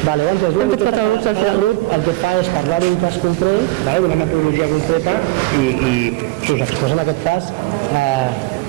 Vale, doncs és l'únic que cada grup el que fa és parlar d'un cas concret, vale, d'una metodologia concreta i us exposa en aquest cas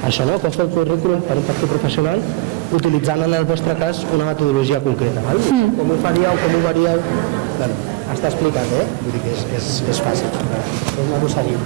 això, no? Com fer el currículum per un perfil professional utilitzant en el vostre cas una metodologia concreta. Val? Com ho faríeu, com ho varíeu... Bueno, està explicat, Vull dir que és fàcil. És una bosseria.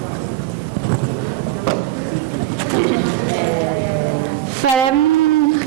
Farem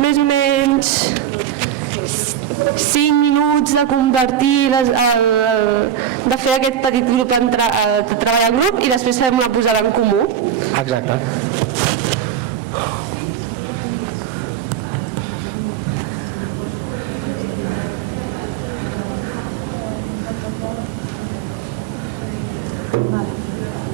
més o menys 5 minuts de convertir, de fer aquest petit grup de treball en grup i després farem una posada en comú. Exacte.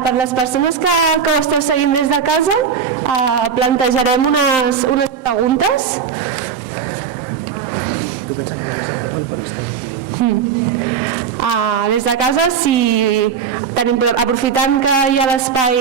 Per les persones que ho esteu seguint des de casa, plantejarem unes preguntes. Des de casa, aprofitant que hi ha l'espai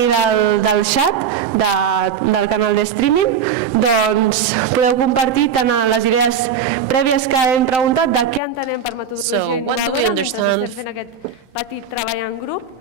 del chat, del canal de streaming, doncs podeu compartir tant les idees prèvies que hem preguntat de què entenem per metodologia innovadora mentre estem fent aquest petit treball en grup.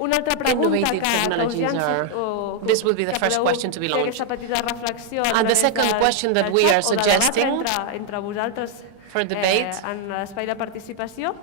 Una altra pregunta que us llanço, This would be the first question to be launched. aquesta petita reflexió And the second question that we are suggesting entre vosaltres for debate en l'espai de participació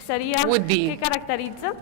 seria would be què caracteritza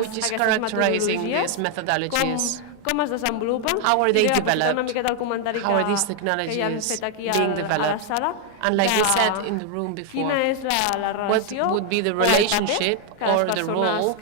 which is characterizing these methodologies. Com es desenvolupen? How are they developed? Una miqueta el comentari How are these que ja hem technologies fet aquí being a la developed? sala. And like we said in the room before, Quina és la relació what would be the o el paper relationship que les or the persones role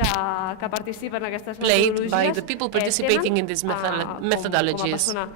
que participen en aquestes played metodologies by the people participating in these com a methodologies? persona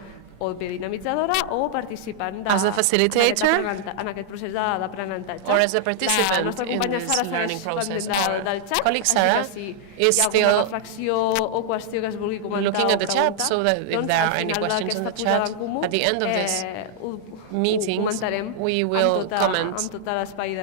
o bé dinamitzadora o participant As a facilitator en aquest procés d'aprenentatge. or as a participant La nostra in companya this Sara learning segueix process. pendent del xat, Colleague així Sara que si is hi ha alguna still reflexió o qüestió que es vulgui comentar looking o at the chat preguntar, so that if doncs, there al are any final questions in the d'aquesta posada chat, en comú, at the end of this ho meetings, comentarem we will amb comment tot l'espai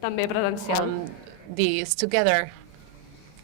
també presencial. on these together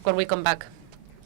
when we come back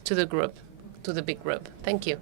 to the group, to the big group. Thank you.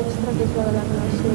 extra que és la de la relació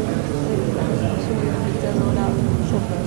humanitzadora super.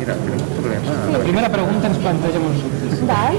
Mira, tenim un problema. La primera pregunta ens planteja molts dubtes. Val?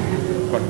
Quan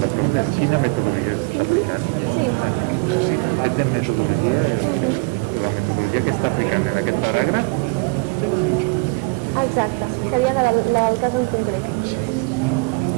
la pregunta és quina metodologia s'està aplicant, el fet de metodologia és la metodologia que està aplicant en aquest paràgraf. Exacte, seria la del cas en concret.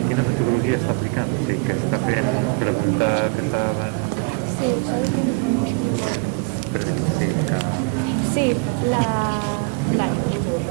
Quina metodologia està aplicant? O sigui, que està fent preguntar que estaven... Sí,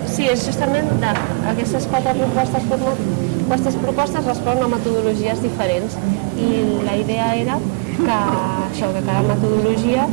sí, és justament d'aquestes quatre propostes responen a metodologies diferents i la idea era que cada metodologia,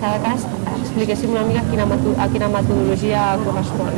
cada cas, expliquéssim una mica a quina metodologia correspon.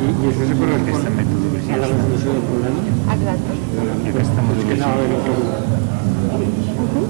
I això és per aquesta metodologia. A la resolució del problema? Exacte. I aquesta metodologia...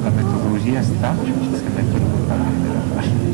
La metodologia està...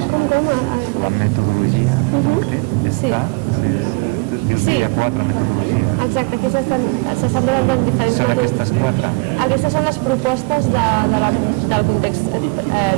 Com? La metodologia està... Dius que hi ha 4 metodologies. Exacte, aquí s'estan presentant diferents... Són aquestes 4? Aquestes són les propostes del context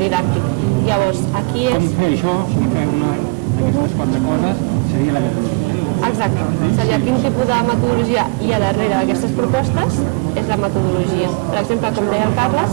didàctic. Llavors, aquí és... Com fer això, com fer una d'aquestes 4 coses, seria la metodologia. Exacte. Seria quin tipus de metodologia hi ha darrere d'aquestes propostes és la metodologia. Per exemple, com deia el Carles,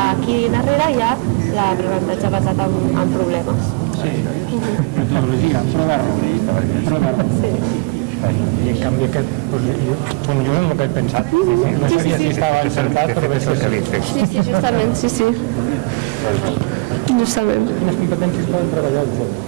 aquí darrere hi ha l'aprenentatge basat en problemes. Sí, metodologia, prova-error. Sí. I en canvi aquest, jo el que he pensat, no sabia si estava encertat, però bé, Sí, justament, sí. Justament. Quines competències poden treballar els joves?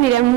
Anirem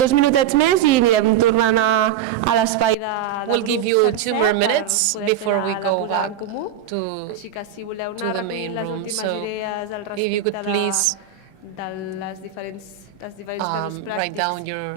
2 minutets més i anirem tornant a l'espai de... We'll give you 2 more minutes before we go back to the main room. So if you could please write down your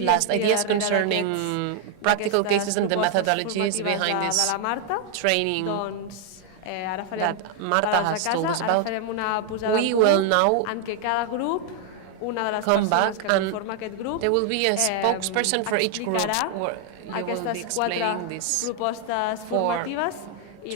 last ideas concerning practical cases and the methodologies behind this training that Marta has told us about. We will now come back and there will be a spokesperson for each group where you will be explaining these 4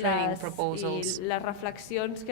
training proposals and the reflections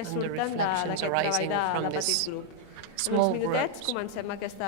arising from these small groups.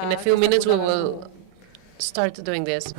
In a few minutes we will start doing this.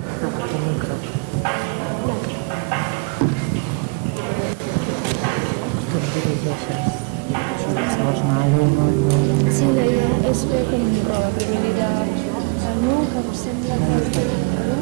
Sí, la idea és fer com prova. Primer anirà el 1, que em sembla que és el 1,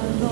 el 2...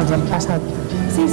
Els hem passat. Sí.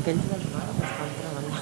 Aquells dels mares estan treballant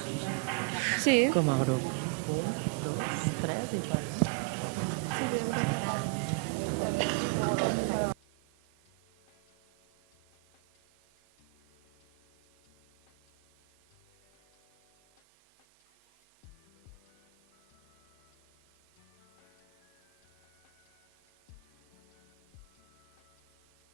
com a grup. 1, 2, 3 i 4.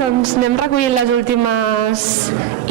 Doncs anem recollint les últimes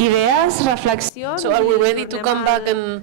idees, reflexions. So are we ready to come back and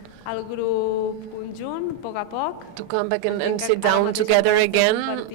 conjunt, a poc. To come back and sit down together again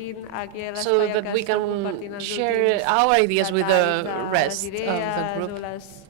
so that we can share our ideas with the rest of the group. Les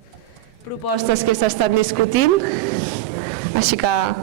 propostes que s'estan discutint, així que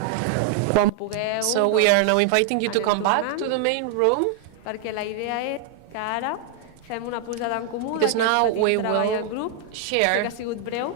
quan pugueu... So we are now inviting you to come back to the main room. Perquè la idea és que ara fem una posada en comú Because now d'aquest we petit treball en will grup. share Sé que ha sigut breu,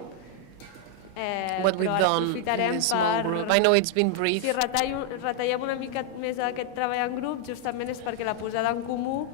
what we've done in this small group. I know it's been brief. Si retallem una mica més aquest treball en grup, justament és perquè la posada en comú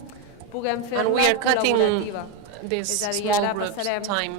puguem fer-la And we are cutting col·laborativa. this És a dir, small ara group passarem time,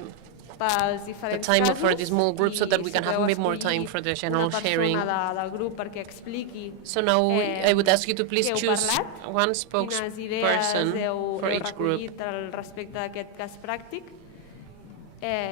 pels the diferents time casos, for this small group, so that we i can have a bit more time for the general sharing. una persona del grup perquè expliqui So now I would ask you to please què heu choose parlat, one quines idees spokesperson for heu each group. recollit al respecte d'aquest cas pràctic,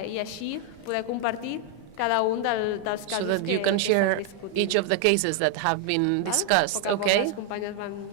i així poder compartir cada un dels So casos that you que can s'han share discutit. each of the cases that have been discussed, A poc okay? les companyes van...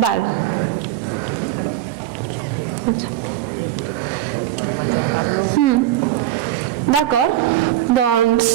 Val. D'acord, doncs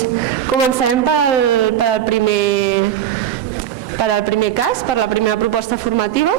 començarem pel primer cas, per la primera proposta formativa.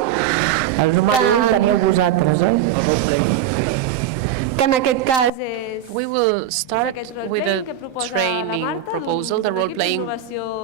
El número 1 teniu vosaltres, Que en aquest cas és... We will start with a training proposal, the role-playing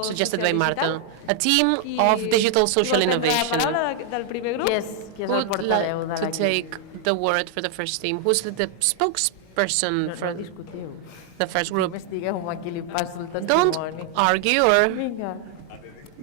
suggested by Marta. A team of digital social innovation. Qui és el Who'd portaveu like de to l'equip? take the word for the first team? Who's the spokesperson for Discutiu. the first group? Només digueu-me a qui li passo el Don't testimoni. argue or Vinga.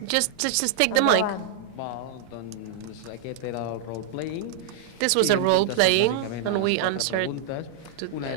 just take the mic. Val, doncs aquest era el role-playing. This was a role-playing, and we answered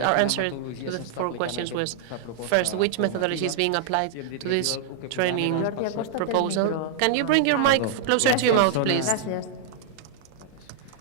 our answer metodologia to the s'està 4 aplicant questions was, aquesta proposta first, which methodology is being applied I hem dit to que this el que training posàvem era les persones- proposal? Can you bring your mic closer to your mouth, please? Gràcies.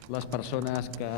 Les persones que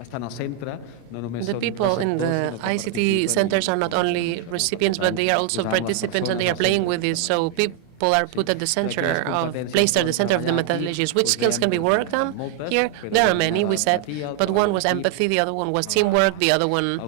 estan al centre no només The són people in the receptors, sinó que ICT participen centers are not only recipients, but they are also participants, and they are playing with this. So people are put at the center placed at the center of the methodologies. Which skills can be worked on here? There are many, we said, but one was empathy, the other one was teamwork, the other one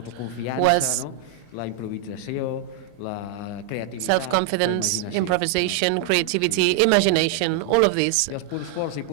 was la improvisació, la creativitat, self-confidence, improvisation, creativity, imagination, all of these.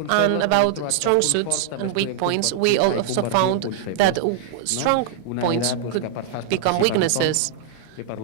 And about strong suits and weak points, we also found that strong points could become weaknesses.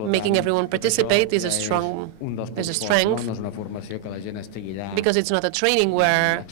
Making everyone participate is a strength, because it's not a training where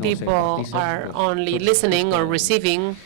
people are only listening or receiving,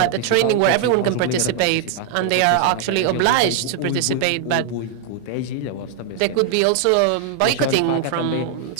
but a training where everyone can participate, and they are actually obliged to participate, but there could be also boycotting from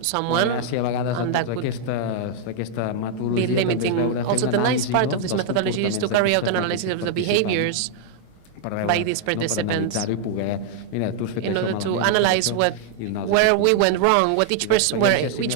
someone, and that could be limiting. Also, the nice part of this methodology is to carry out an analysis of the behaviors by these participants in order to analyze where we went wrong, where each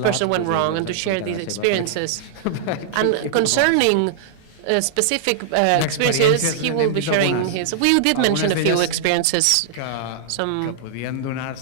person went wrong, and to share these experiences. And concerning specific experiences, he will be sharing his. We did mention a few experiences, some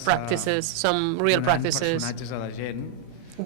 practices, some real practices.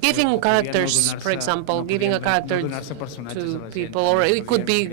Giving characters, for example, giving a character to people, or it could be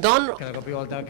done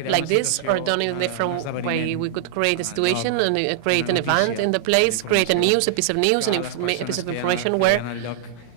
like this or done in a different way. We could create a situation and create an event in the place, create a piece of news, and a piece of information where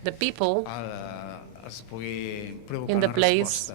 the people in the place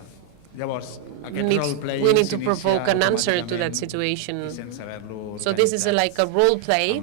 we need to provoke an answer to that situation. So this is like a role play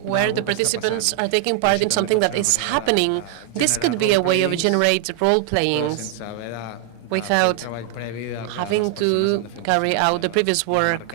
where the participants are taking part in something that is happening. This could be a way of generate role playing without having to carry out the previous work.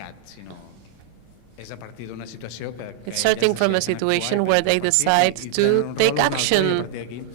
It's starting from a situation where they decide to take action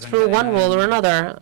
through one role or another,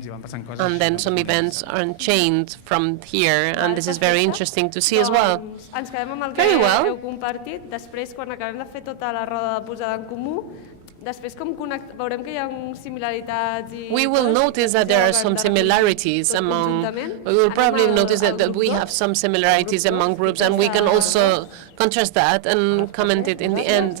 and then some events are unchained from here, and this is very interesting to see as well. Ens quedem amb el que Very well. heu compartit. Després, quan acabem de fer tota la roda de posada en comú, després veurem que hi ha similaritats i... We will notice that there are some similarities among, we will probably notice that we have some similarities among groups, and we can also contrast that and comment it in the end.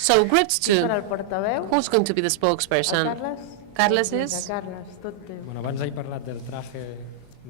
So grids Qui too. serà el portaveu? Who's going to be the spokesperson? Carles? Carles is? Carles, tot teu. Bueno, abans he parlat del traje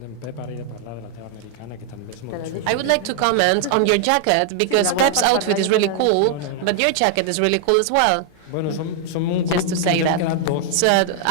d'en Pep, ara he de parlar de la teva americana, que també és molt xula. I would like to comment on your jacket, because Pep's outfit is really cool, but your jacket is really cool as well. Bueno, som un grup Just to say que hem that. quedat dos. So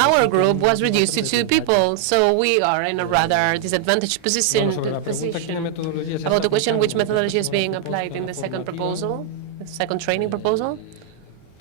our group was reduced to 2 people, so we are in a rather disadvantaged position. Sobre la pregunta, quina metodologia s'està About the question aplicant which en methodology is aquesta being proposta applied in the second formativa, proposal, the second training proposal,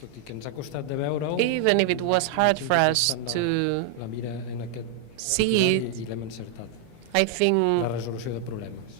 tot i que ens ha costat de veure-ho, even if it was hard for us to la mira en aquest see titular i l'hem encertat. I think La resolució de problemes.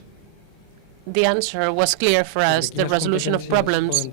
the answer was clear for us, the resolution of problems.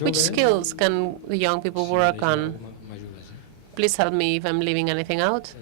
Which skills can the young people work on? Please help me if I'm leaving anything out.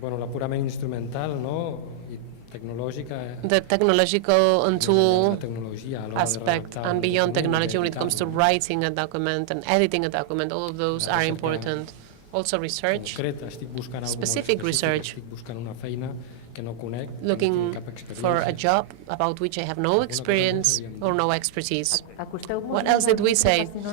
Bueno, la purament instrumental, no? I tecnològica. The technological and tool La tecnologia a l'hora de aspect redactar and un beyond document, technology when it comes to editar-lo. writing a document and editing a document, all of those are important. Also research, Concret, estic buscant algo molt specific específic, research, estic buscant una feina que no conec, que no looking tinc cap for a experiència. job about which I have no experience or no expertise. Acosteu-vos What més else did we al say? micro, si no,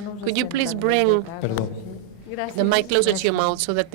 no us Could you estem please tan bring bé. Perdó. the mic closer to your mouth so that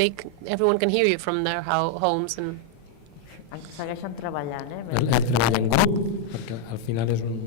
everyone can hear you from their homes? And Segueixen treballant, El treball en grup, perquè al final és un...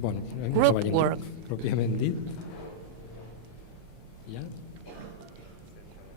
Bueno, un group treball en work. grup, pròpiament dit. Ja?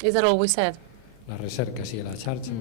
Is that all we said? La recerca, sí, a la xarxa.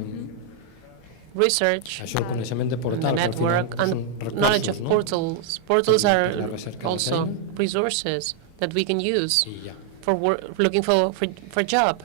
Research, Això, el coneixement de the portal, que al final network, són and knowledge of recursos, no? portals. Portals Per la are recerca de also feina. resources that we can use I ja. for looking for job.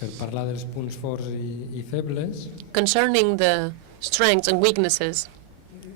Per parlar dels punts forts i febles, Concerning the strengths and weaknesses,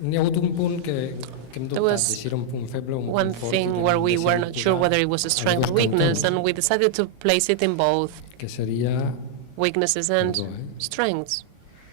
n'hi ha hagut un punt que hem there dubtat, was de si era un punt feble o un one punt fort. thing where we were not sure whether it was a strength or weakness, and we decided to place it in both Que seria... weaknesses and strengths.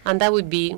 And that would be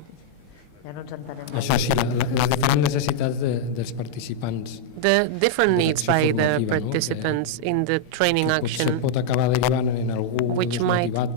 Ja no ens entenem. Això sí, les diferents necessitats dels participants. the different needs by the formativa, no? participants in the training Potser action, pot acabar derivant en algú which might desmotivat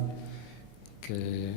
que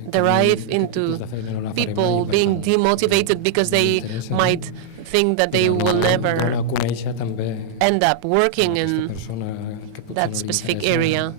derive aquest into tipus de feina no la faré people mai, per being tant, demotivated because they m'interessa, no? might think that they will donar never a conèixer també end up working in persona que potser that no li specific interessa, area.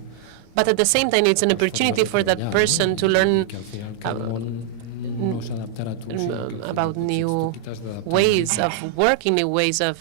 But at the same time, it's an opportunity for that person to learn que al final que el món no s'adaptarà a tu, sinó que al final about potser new tu t'has d'adaptar. ways of working, new ways of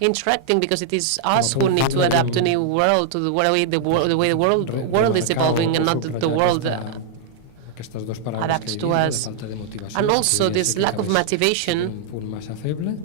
interacting, because it is us who need to adapt to new world, to the way the world is evolving, and not the world Aquestes dues paraules adapts que to he dit, de us. falta de motivació, And que also podria this ser que lack of acabés motivation sent un punt massa feble.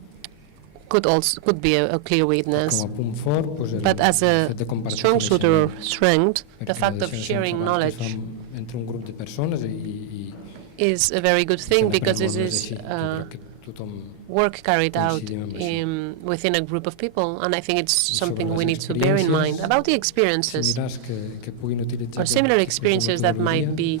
could be a clear weakness. Com a punt fort, doncs But as a fet de compartir strong suit or coneixement. strength, the Perquè fact la of deixa de sharing ser knowledge compartir entre un grup de persones i is a very good thing, s'ha because d'aprendre this molt més is així. Jo crec que tothom work carried out coincidim amb això. within a group of people, and I think it's something les we need to bear in mind. experiències About the experiences similars que puguin utilitzar or similar aquest experiences that might metodologia, be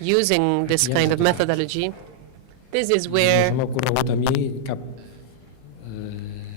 using this kind of methodology, this is no where se m'ha ocorregut a mi cap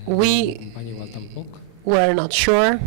we company igual tampoc. were not sure.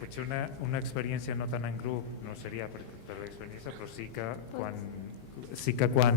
Potser una experiència no tant en grup no seria per l'experiència, però sí que quan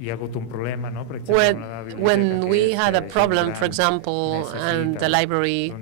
hi ha hagut un problema, no? Per exemple, When we had a problem, for example, and the library,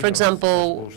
for example,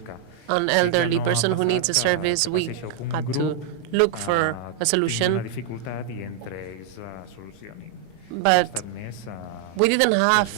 an elderly person who needs a service, we had to look for a solution. una dificultat i entre ells la solucionin. But we didn't have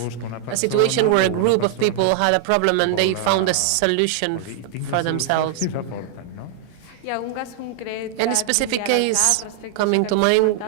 a situation where a group of people had a problem and they found a solution for themselves. Hi ha un cas concret Any specific case coming to mind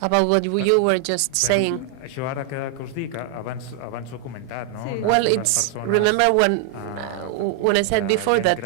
about what you were just saying? Això ara que us dic, abans ho he comentat, no? Well, remember when I said before that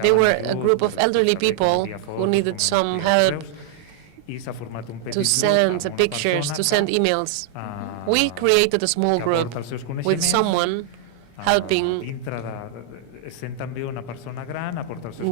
they were a group of elderly people who needed some help to send pictures, to send emails. We created a small group with someone helping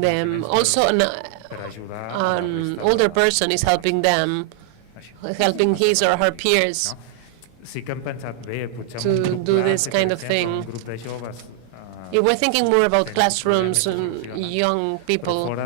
them. Also, an older person is helping them, helping his or her peers to do this kind of thing. If we're thinking more about classrooms and young people,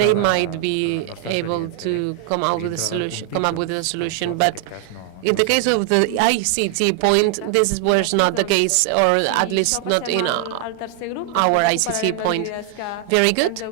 they might be able to come up with a solution. But in the case of the ICT point, this was not the case, or at least not in our ICT point. Very good.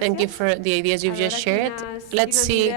Thank you for the ideas you've just shared. Let's see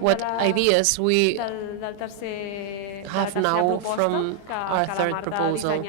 what ideas we have now from our third proposal.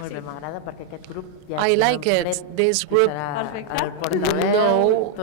Molt bé, m'agrada perquè aquest grup ja I like it. This group know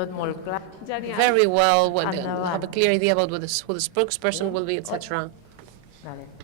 very well what they have a clear idea about who the spokesperson will be, etc.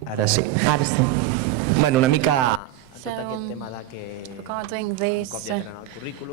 Ara sí. Ara sí. Bueno, una mica So, regarding this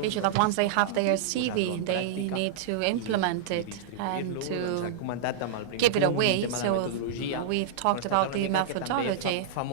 issue that once they have their CV, they need to implement it and to give it away. So we've talked about the methodology. So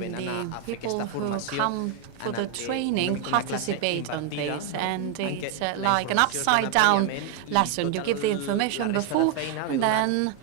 the people who come for the training participate on this, and it's like an upside-down lesson. You give the information before, and then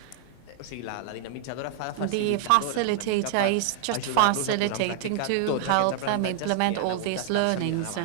the facilitator is just facilitating to help them implement all these learnings.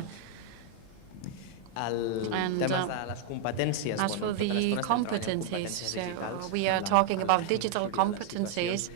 And as for the competencies, we are talking about digital competencies.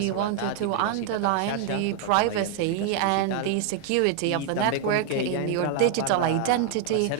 We wanted to underline the privacy and the security of the network in your digital identity,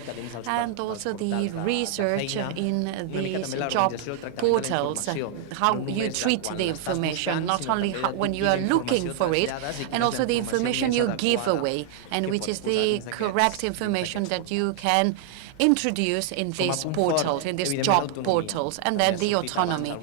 and also the research in these job portals, how you treat the information, not only when you are looking for it, and also the information you give away, and which is the correct information that you can introduce in these portals, in these job portals, and then the autonomy.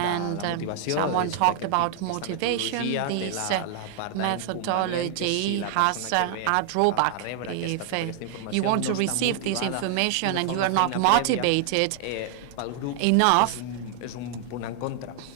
And someone talked about motivation. This methodology has a drawback. If you want to receive this information and you are not motivated enough,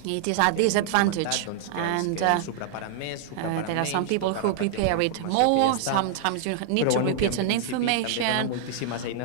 it is a disadvantage, and there are some people who prepare it more. Sometimes you need to repeat an information,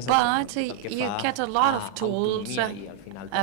but you get a lot of tools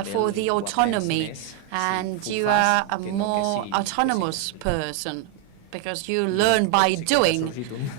for the autonomy, and you are a more autonomous person because you learn by doing,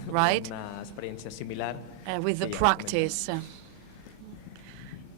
right, with the practice.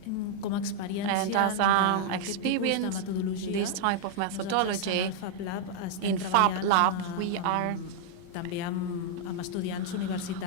And as an experience, this type of methodology, in Fab Lab, we are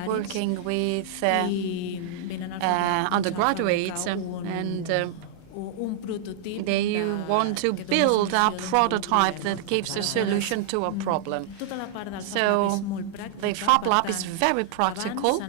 working with undergraduates, and they want to build a prototype that gives a solution to a problem. So the Fab Lab is very practical,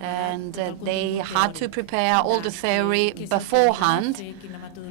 and they had to prepare all the theory beforehand.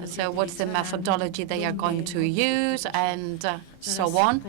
So what's the methodology they are going to use, and so on.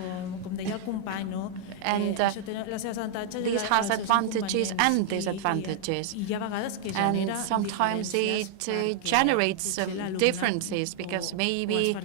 And this has advantages and disadvantages. And sometimes it generates differences, because maybe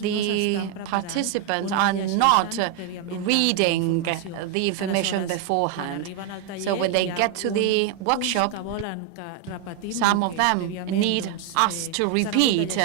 the participants are not reading the information beforehand. So when they get to the workshop, some of them need us to repeat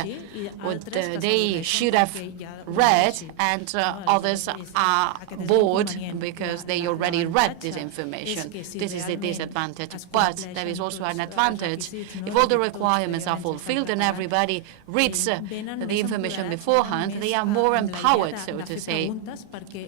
what they should have read, and others are bored because they already read this information. This is the disadvantage. But there is also an advantage. If all the requirements are fulfilled and everybody reads the information beforehand, they are more empowered, so to say.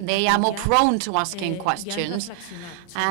They are more prone to asking questions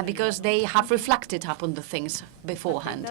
because they have reflected upon the things beforehand.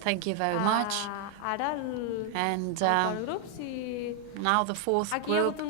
Thank you very much. And now the fourth group.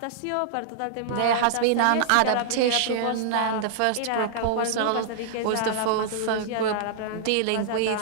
There has been an adaptation, and the first proposal was the fourth group dealing with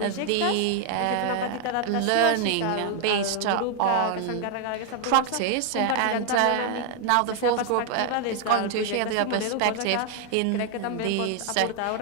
the learning based on practice, and now the fourth group is going to share their perspective in this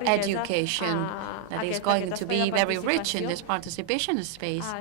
education that is going to be very rich in this participation space.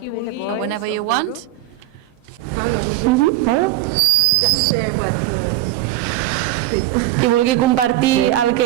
Whenever you want. Qui vulgui compartir el que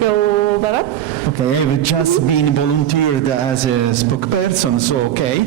heu pagat. Okay, I've just been volunteered as a spokesperson, so okay.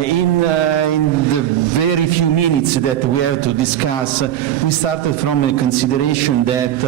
In the very few minutes that we have to discuss, we started from a consideration that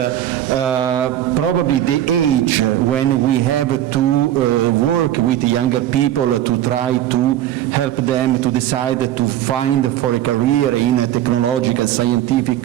probably the age when we have to work with younger people to try to help them to decide to find for a career in a technological, scientific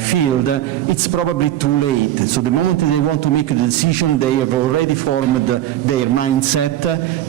field, it's probably too late. So the moment they want to make a decision, they have already formed their mindset,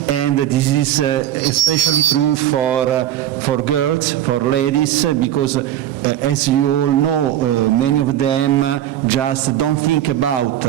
and this is especially true for girls, for ladies, because as you all know, many of them just don't think about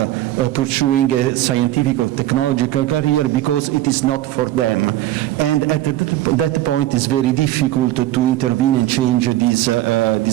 pursuing a scientific or technological career because it is not for them. And at that point it's very difficult to intervene and change this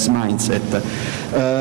mindset.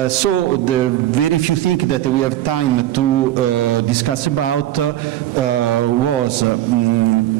So the very few things that we have time to discuss about was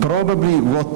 probably what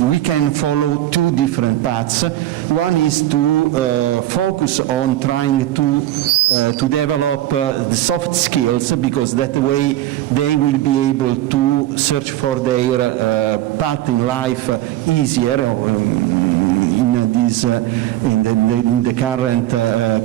we can follow two different paths. One is to focus on trying to develop the soft skills, because that way they will be able to search for their path in life easier in the current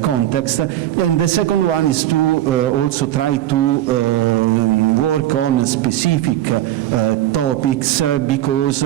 context. And the second one is to also try to work on specific topics, because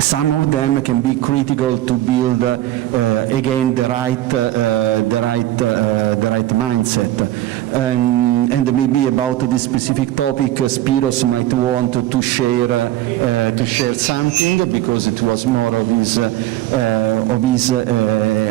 some of them can be critical to build again the right mindset. And maybe about this specific topic, Spiros might want to share something, because it was more of his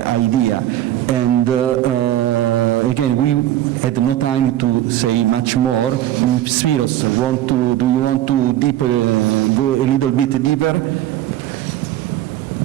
idea. And again, we had no time to say much more. Spiros, do you want to go a little bit deeper?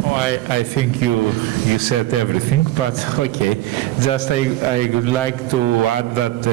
Oh, I think you said everything, but okay. Just I would like to add that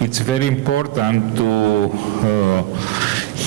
it's very important to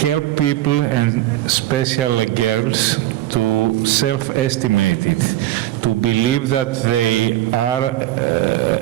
help people, and especially girls, to self-estimate it, to believe that they are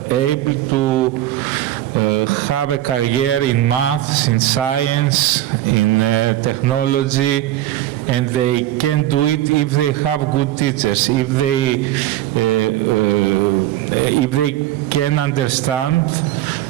able to have a career in maths, in science, in technology, and they can do it if they have good teachers, if they can understand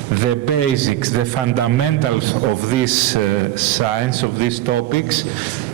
the basics, the fundamentals of this science, of these topics.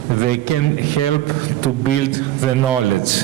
They can help to build the knowledge.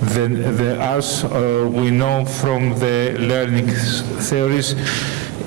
As we know from the learning theories,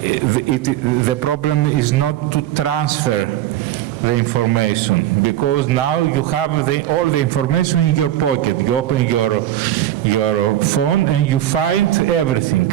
the problem is not to transfer the information, because now you have all the information in your pocket. You open your phone and you find everything.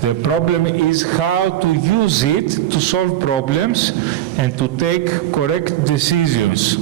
The problem is how to use it to solve problems and to take correct decisions.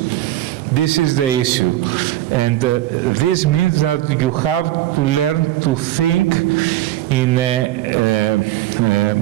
This is the issue. And this means that you have to learn to think in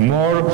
more,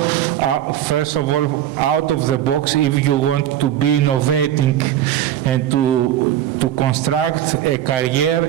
first of all, out of the box, if you want to be innovating and to construct a career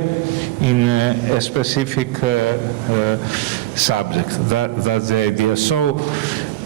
in a specific subject. That's the idea. So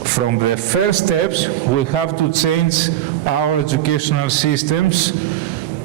from the first steps, we have to change our educational systems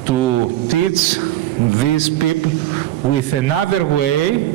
to teach these people with another way,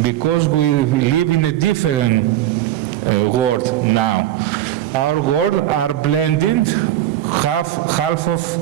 because we live in a different world now. Our world are blended. Half of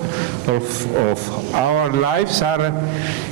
our lives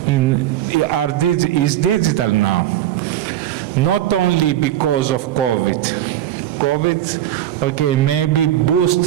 is digital now. Not only because of COVID. COVID, okay, maybe boost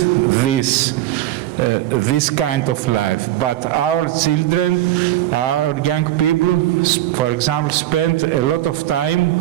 this kind of life, but our children, our young people, for example, spend a lot of time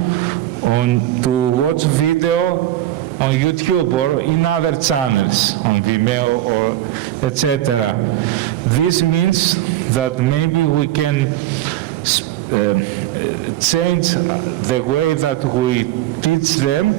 to watch video on YouTube or in other channels, on Vimeo or etc. This means that maybe we can change the way that we teach them,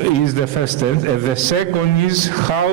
is the first step. And the second is how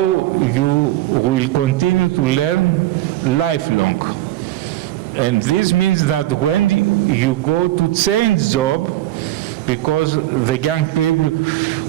you will continue to learn lifelong. And this means that when you go to change job, because the young people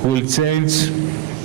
will change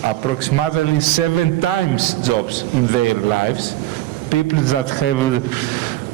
approximately 7 times jobs in their lives. People that have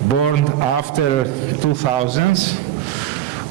born after 2000s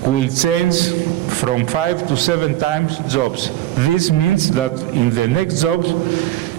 will change from 5 to 7 times jobs. This means that in the next jobs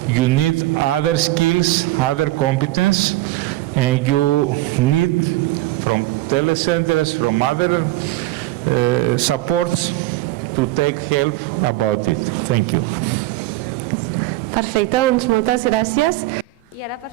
you need other skills, other competence, and you need from telecenters, from other supports to take help about it. Thank you. Perfecte, doncs moltes gràcies.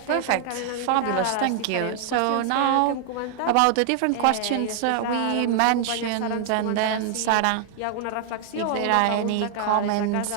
Perfect, fabulous, thank you. So now, about the different questions we mentioned, and then Sarah, if there are any comments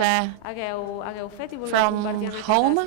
from home,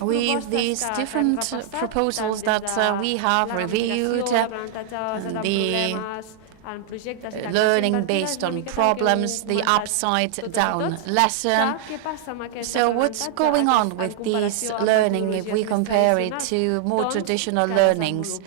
with these different proposals that we have reviewed, the learning based on problems, the upside-down lesson. So what's going on with this learning if we compare it to more traditional learnings?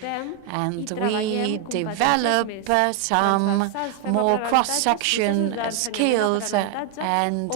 And we develop some more cross-section skills, and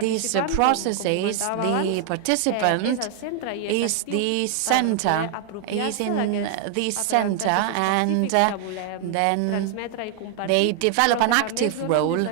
these processes, the participant is the center, is in this center, and then they develop an active role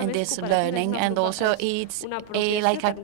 in this learning, and also it's like a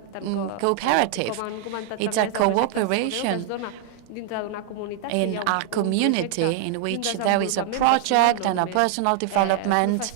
cooperative. It's a cooperation in a community in which there is a project and a personal development,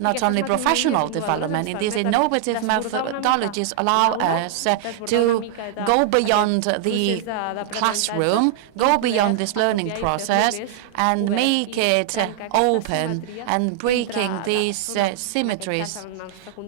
not only professional development. And these innovative methodologies allow us to go beyond the classroom, go beyond this learning process, and make it open, and breaking these symmetries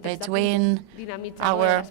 between our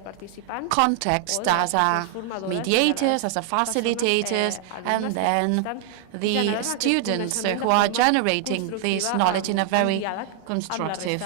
context as a mediators, as a facilitators, and then the students who are generating this knowledge in a very constructive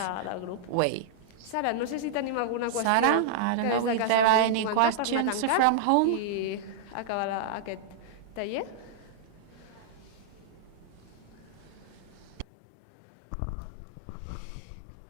way. Sarah, I don't know if there are any questions from home.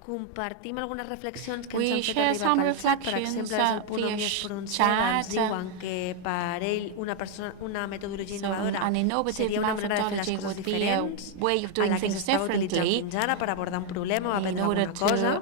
Compartim algunes reflexions que ens han fet arribar pel xat. Per exemple, des del punt més pronunciat ens diuen que per ell una metodologia innovadora seria una manera de fer les coses diferents a la que s'estava utilitzant fins ara per abordar un problema o aprendre alguna cosa.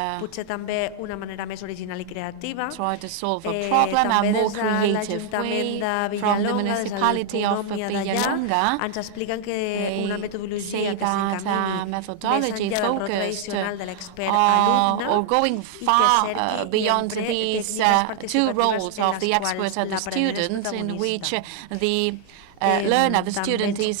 Potser també una manera més original i creativa. També des de l'Ajuntament de Villalonga, des del Punt d'allà, ens expliquen que una metodologia que s'encamini més enllà del rol tradicional de l'expert or going far beyond these two roles of the expert and the student, in which the learner, the student, is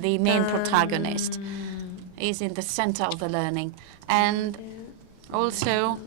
the main protagonist, is in the center of the learning. And also,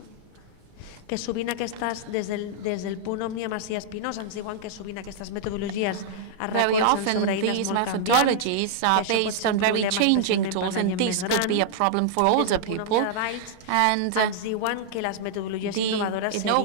que sovint aquestes, des del punt Òmnia Macià Espinosa, ens diuen que sovint aquestes metodologies es recolzen sobre eines molt canviants, que això pot ser un problema especialment per la gent més gran. for older people, and ens diuen que les metodologies innovadores serien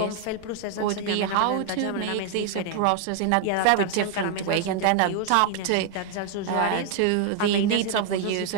com fer el procés d'ensenyament-aprenentatge de manera més diferent i adaptar-se encara més als objectius i necessitats dels usuaris amb eines i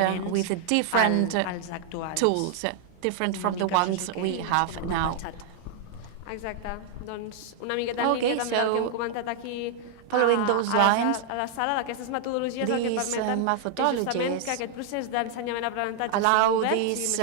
recursos diferents als actuals. Different from the ones we have now. Exacte. Doncs una miqueta en línia també del que hem comentat aquí following those lines, a la sala, d'aquestes metodologies el que permeten justament que aquest procés d'ensenyament-aprenentatge allow this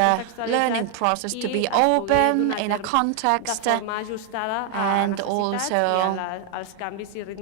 learning process to be open in a context and also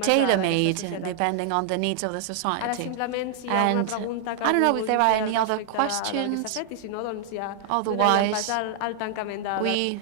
tailor-made depending on the needs of the society. And I don't know if there are any other questions. Otherwise, we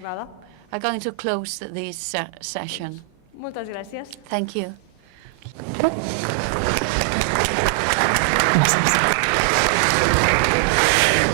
are going to close this session. Moltes gràcies. Thank you.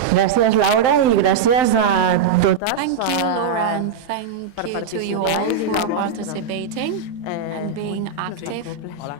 Gràcies, Laura, i gràcies a totes. Thank you, Laura, and thank you to you all for participating and being active. Hola.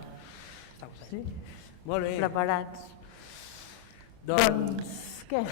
Sí? Molt bé. Preparats. Doncs, què?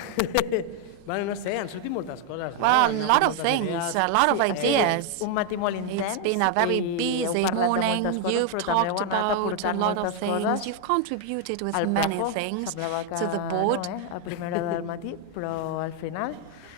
Bueno, no sé, han sortit moltes coses. Well, a lot of things, a lot of ideas. Un matí molt It's intens been a very i busy heu parlat de morning. moltes coses, You've però també talked heu anat about a aportant lot moltes of things. coses. You've contributed with Al many plafó, things semblava que to the board. no, a primera hora del matí, però al final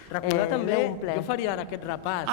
Recordar també, un ple. jo faria ara aquest repàs,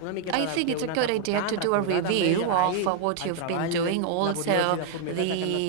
una miqueta I del think que it's a heu good anat idea to aportant, do a recordar també review i agrair of what el you've been treball doing. laboriós Also, i de formigueta que hem the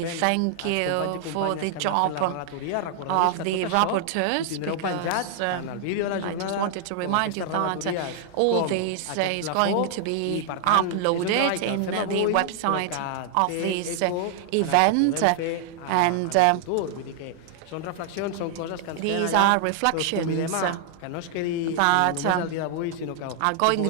anat fent thank als you companys i for companyes the que han job anat fent la relatoria. Recordar-vos of que the tot això rapporteurs, ho tindreu penjat because en el vídeo de la I just jornada, wanted to com remind you aquestes that relatories, all com this aquest is plafó, going to i be per tant, és un uploaded treball que el in fem the avui, website però of que té this eco en el que event, podem fer and en el futur. Vull dir que són reflexions, són coses que ens queden these allà, are que us convidem reflections que no es quedi that només el dia d'avui, sinó que are going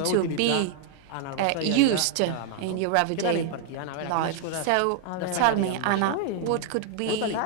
to be en el vostre dia a dia used de demà. in your Què everyday tenim per aquí, Anna? A veure, quines life. coses So tell me, destacaríem? Anna, what could be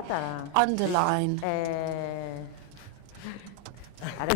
underlined? Ara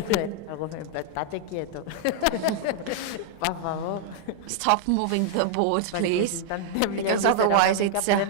algo estate quieto. Per favor. Stop moving the board, please, because otherwise it's very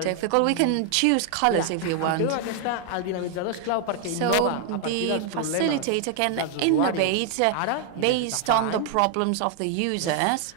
difficult. We can choose colors if you want. El dinamitzador és clau perquè So innova a partir the dels problemes facilitator can dels innovate usuaris ara i based on the problems of the users.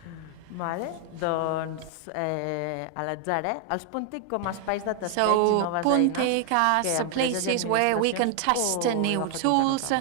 Vale, doncs a l'atzar, els Punt TIC com a espais de testeig i So noves Punt eines TIC as que empreses i places where we can test administracions new agafat un tools.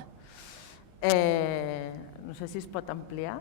No sé si es pot ampliar.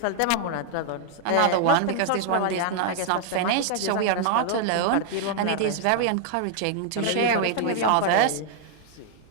Saltem amb un altre, doncs. Another No one, estem because sols this one is treballant not, en it's not aquestes finished, temàtiques i so és we are not engrescador alone, compartir-ho amb and la it is resta. very encouraging to També share nosaltres it with també havíem others.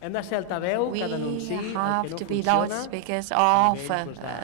Hem de ser altaveu que We denunciï el que have no to be funciona loud because of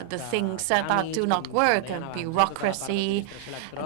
the things that do not work, bureaucracy,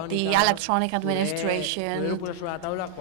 the electronic administration,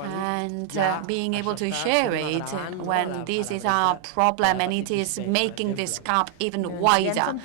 and being able to share it when this is our problem and it is making this gap even wider.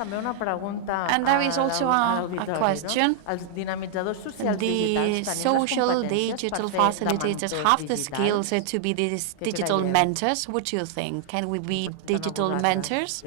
And there is also a question. The social digital facilitators have the skills to be these digital mentors. What do you think? Can we be digital mentors?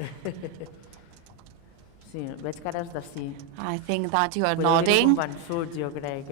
Sí, veig cares de sí. I think that you are Podeu nodding. convençuts, jo crec,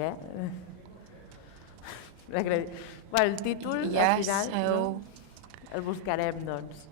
el títol, al Yes, final, so el buscarem, doncs.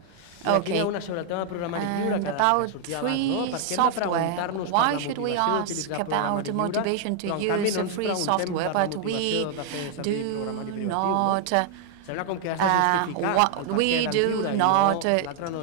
okay. And about free software, why should we ask about motivation to use free software, but we do not we do not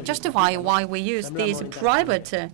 justify why we use this private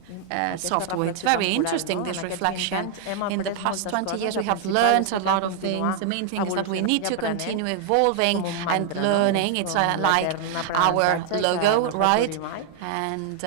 software. It's very interesting, this reflection. In the past 20 years, we have learned a lot of things. The main thing is that we need to continue evolving and learning. It's like our logo, right? And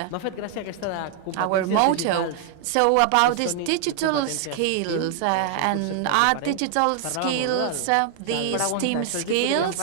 our motto. So about these digital skills, and are digital skills these STEAM skills?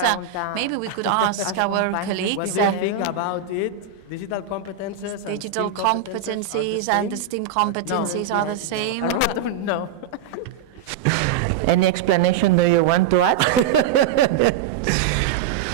Maybe we could ask our colleagues. What do you think about it? Digital competences and the STEAM competencies are the same? No. Any explanation do you want to add?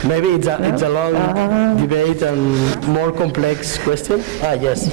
Maybe it's a long debate and more complex question. Yes.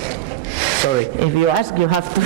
Sorry. If you ask, you have to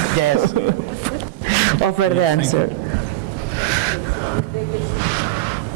offer the answer.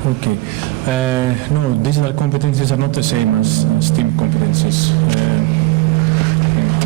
Okay. No, digital competencies are not the same as STEAM competencies.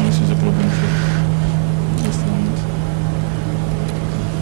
This is a problem here.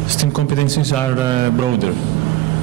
STEAM competencies are broader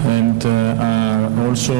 and are also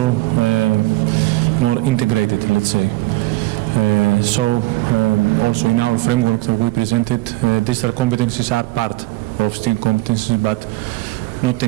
more integrated, let's say. So also in our framework that we presented, digital competencies are part of STEAM competencies, but not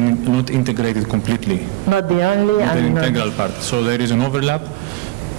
integrated completely. Not the only not and an integral part. So there is an overlap,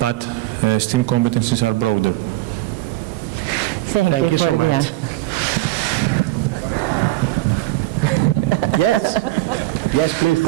but STEAM competencies are broader. Thank you so much. Yes. Yes, please.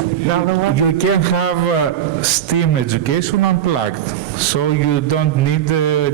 You can have STEAM education unplugged, so you don't need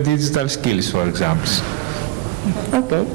digital skills, for example. Okay.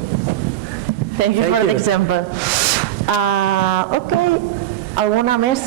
Thank you for the example. Okay. Alguna més?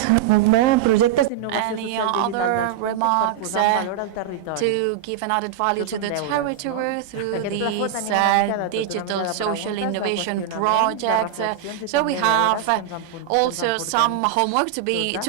Projectes d'innovació Any social other digital remarks per posar en valor al territori. to give an added value to the territory through these digital social innovation projects? So we have also some homework to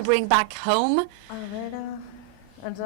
bring back home. Ens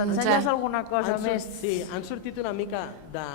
ensenyes alguna cosa més? Sí, han sortit una mica de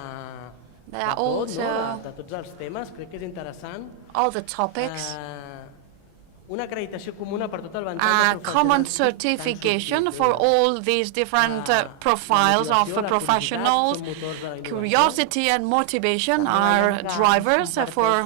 tots els temes, crec que és interessant. All the topics. Una acreditació comuna per tot el ventall A common certification for all these different profiles of professionals. Curiosity and motivation are drivers for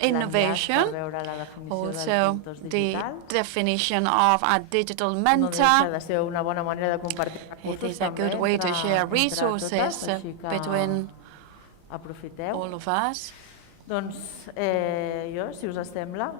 innovation. Also, the definition of a digital mentor. It is a good way to share resources between all of us. Doncs jo, si us sembla,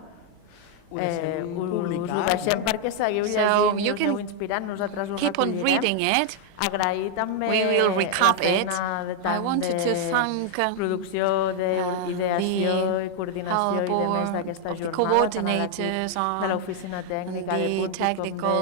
us ho deixem perquè seguiu llegint i us aneu inspirant, nosaltres ho recollirem. Agrair també la feina de tant de producció, d'ideació i coordinació i de més d'aquesta jornada, tant a l'equip de l'oficina tècnica de Punt TIC com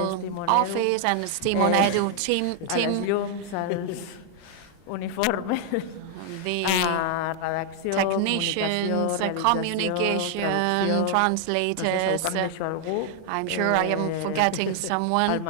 de Steam Onedu, a les llums, als uniformes, the redacció, technicians, communication, translators. I'm sure I am forgetting someone.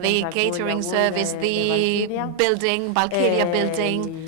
The catering service, the building, Valkyria building.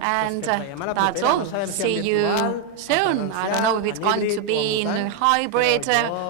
And that's all. See you soon. I don't know if it's going to be in hybrid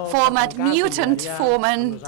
format, mutant format,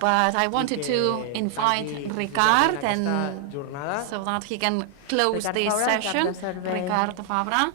but I wanted to invite Ricard and so that he can close this session. Ricard Fabra,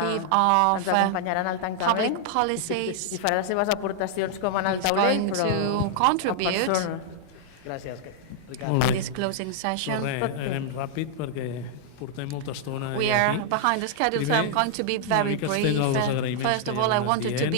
Chief of Public Policies, i farà les seves aportacions com en el is taulell, going però to contribute Gràcies, in this closing session. Anem ràpid perquè portem molta estona We are behind the schedule, so I'm going to be very brief. First of all, I wanted to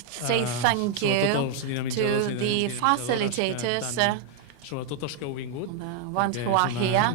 say thank you to the facilitators, the ones who are here,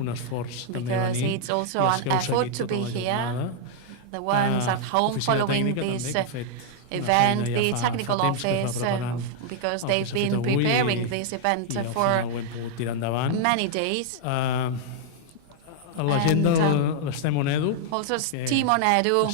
because it's also an effort to be here. The ones at home following this event, the technical office, because they've been preparing this event for many days. And also Steam Onedu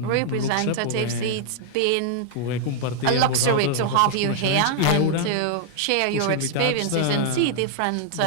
representatives, it's been a luxury to have you here and to share your experiences and see different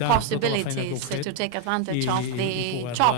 possibilities to take advantage of the job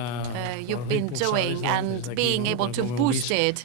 you've been doing and being able to boost it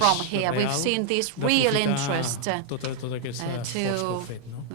from here. We've seen this real interest to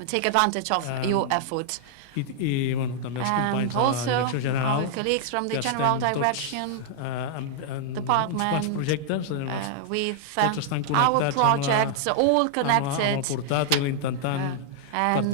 take advantage of your efforts. And also our colleagues from the General Direction Department with our projects all connected and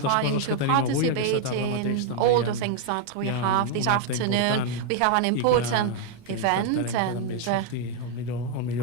trying to participate in all the things that we have this afternoon. We have an important event and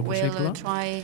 we'll try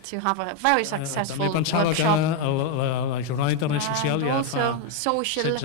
to have a very successful workshop. And also, social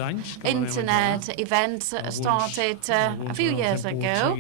internet event started a few years ago,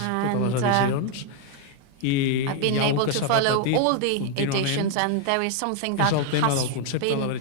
and I've been able to follow all the editions, and there is something that has been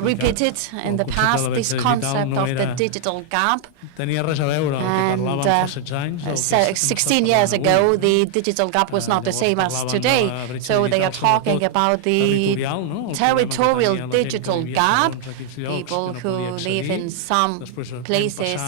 repeated in the past, this concept of the digital gap. And 16 years ago, the digital gap was not the same as today. So they are talking about the territorial digital gap, people who live in some places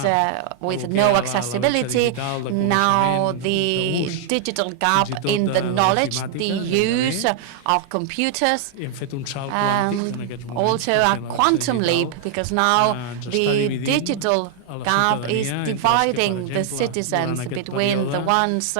with no accessibility. Now the digital gap in the knowledge, the use of computers, and also a quantum leap, because now the digital gap is dividing the citizens between the ones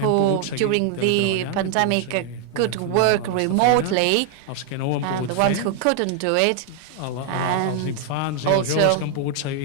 who during the pandemic could work remotely and the ones who couldn't do it, and also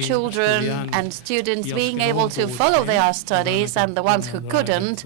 children and students being able to follow their studies and the ones who couldn't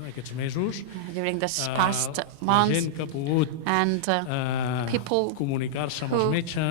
during this past months, and people who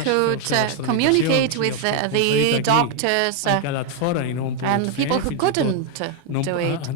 could communicate with the doctors and people who couldn't do it,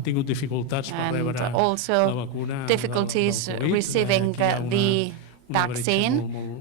and also difficulties receiving the vaccine.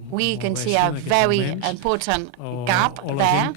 We can see a very important gap there.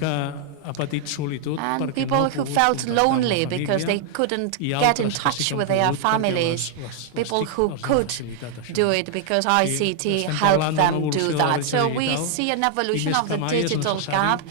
and people who felt lonely because they couldn't get in touch with their families, people who could do it because ICT helped them do that. So we see an evolution of the digital gap,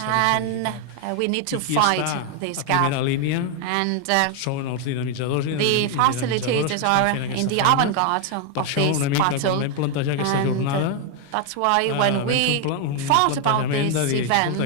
and we need to fight this gap. And the facilitators are in the avant-garde of this battle, and that's why when we thought about this event,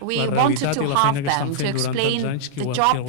we wanted to have them to explain the job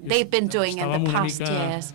they've been doing in the past years.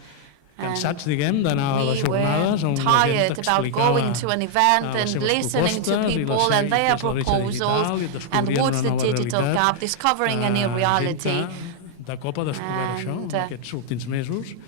And we were tired about going to an event and listening to people and their proposals and what's the digital gap, discovering a new reality. And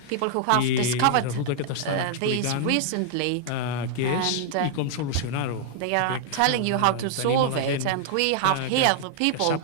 people who have discovered these recently, and they are telling you how to solve it, and we have here the people who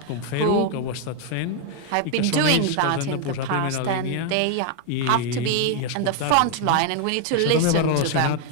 have been doing that in the past, and they have to be in the front line, and we need to listen to them.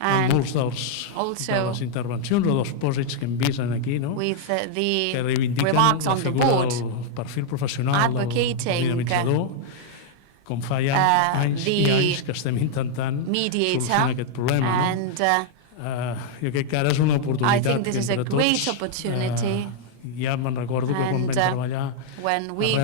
And also, with the remarks on the board advocating the mediator, and I think this is a great opportunity. And when we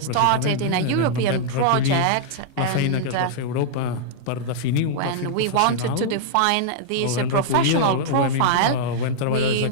started in a European project, and when we wanted to define this professional profile, we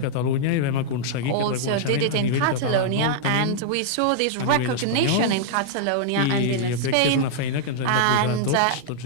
also did it in Catalonia, and we saw this recognition in Catalonia and in Spain, and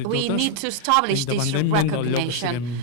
we need to establish this recognition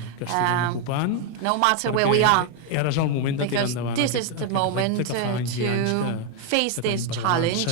no matter where we are, because this is the moment to face this challenge,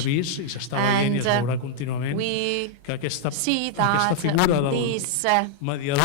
and we see that this idea,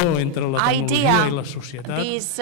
this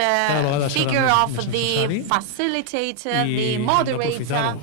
figure of the facilitator, the moderator,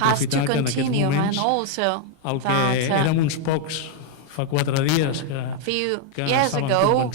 has to continue, and also that a few years ago,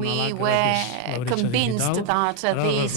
we were convinced that this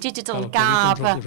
digital gap was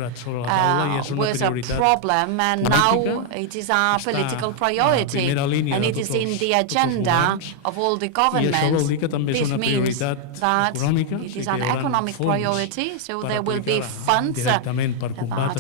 a problem, and now it is a political priority, and it is in the agenda of all the governments. This means that it is an economic priority, so there will be funds that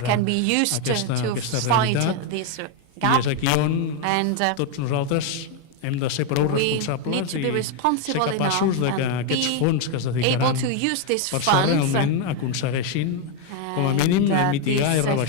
can be used to fight this gap, and we need to be responsible enough and be able to use these funds, and these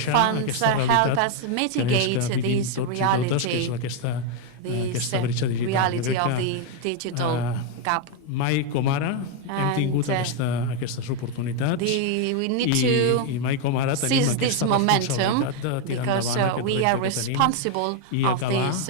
funds help us mitigate this reality, this reality of the digital gap. And we need to seize this momentum, because we are responsible of this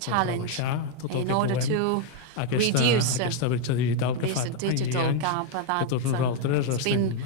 challenge in order to reduce this digital gap that has been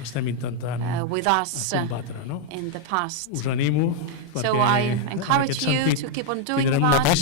with us in the past. So I encourage you to keep on doing that,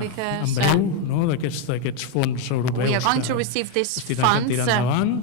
because we are going to receive these funds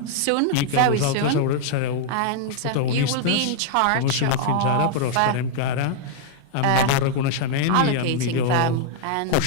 soon, very soon, and you will be in charge of allocating them, and with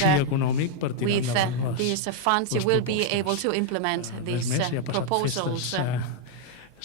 these funds you will be able to implement these proposals.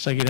We're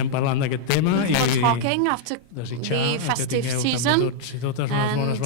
talking after the festive season, and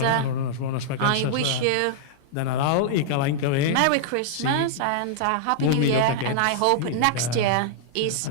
I wish you Merry Christmas and Happy New Year, and I hope next year is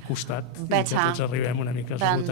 better than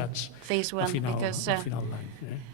this one, because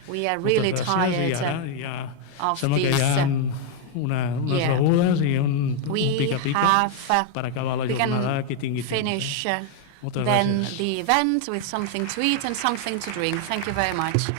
we are really tired of this year. We can finish then the event with something to eat and something to drink. Thank you very much.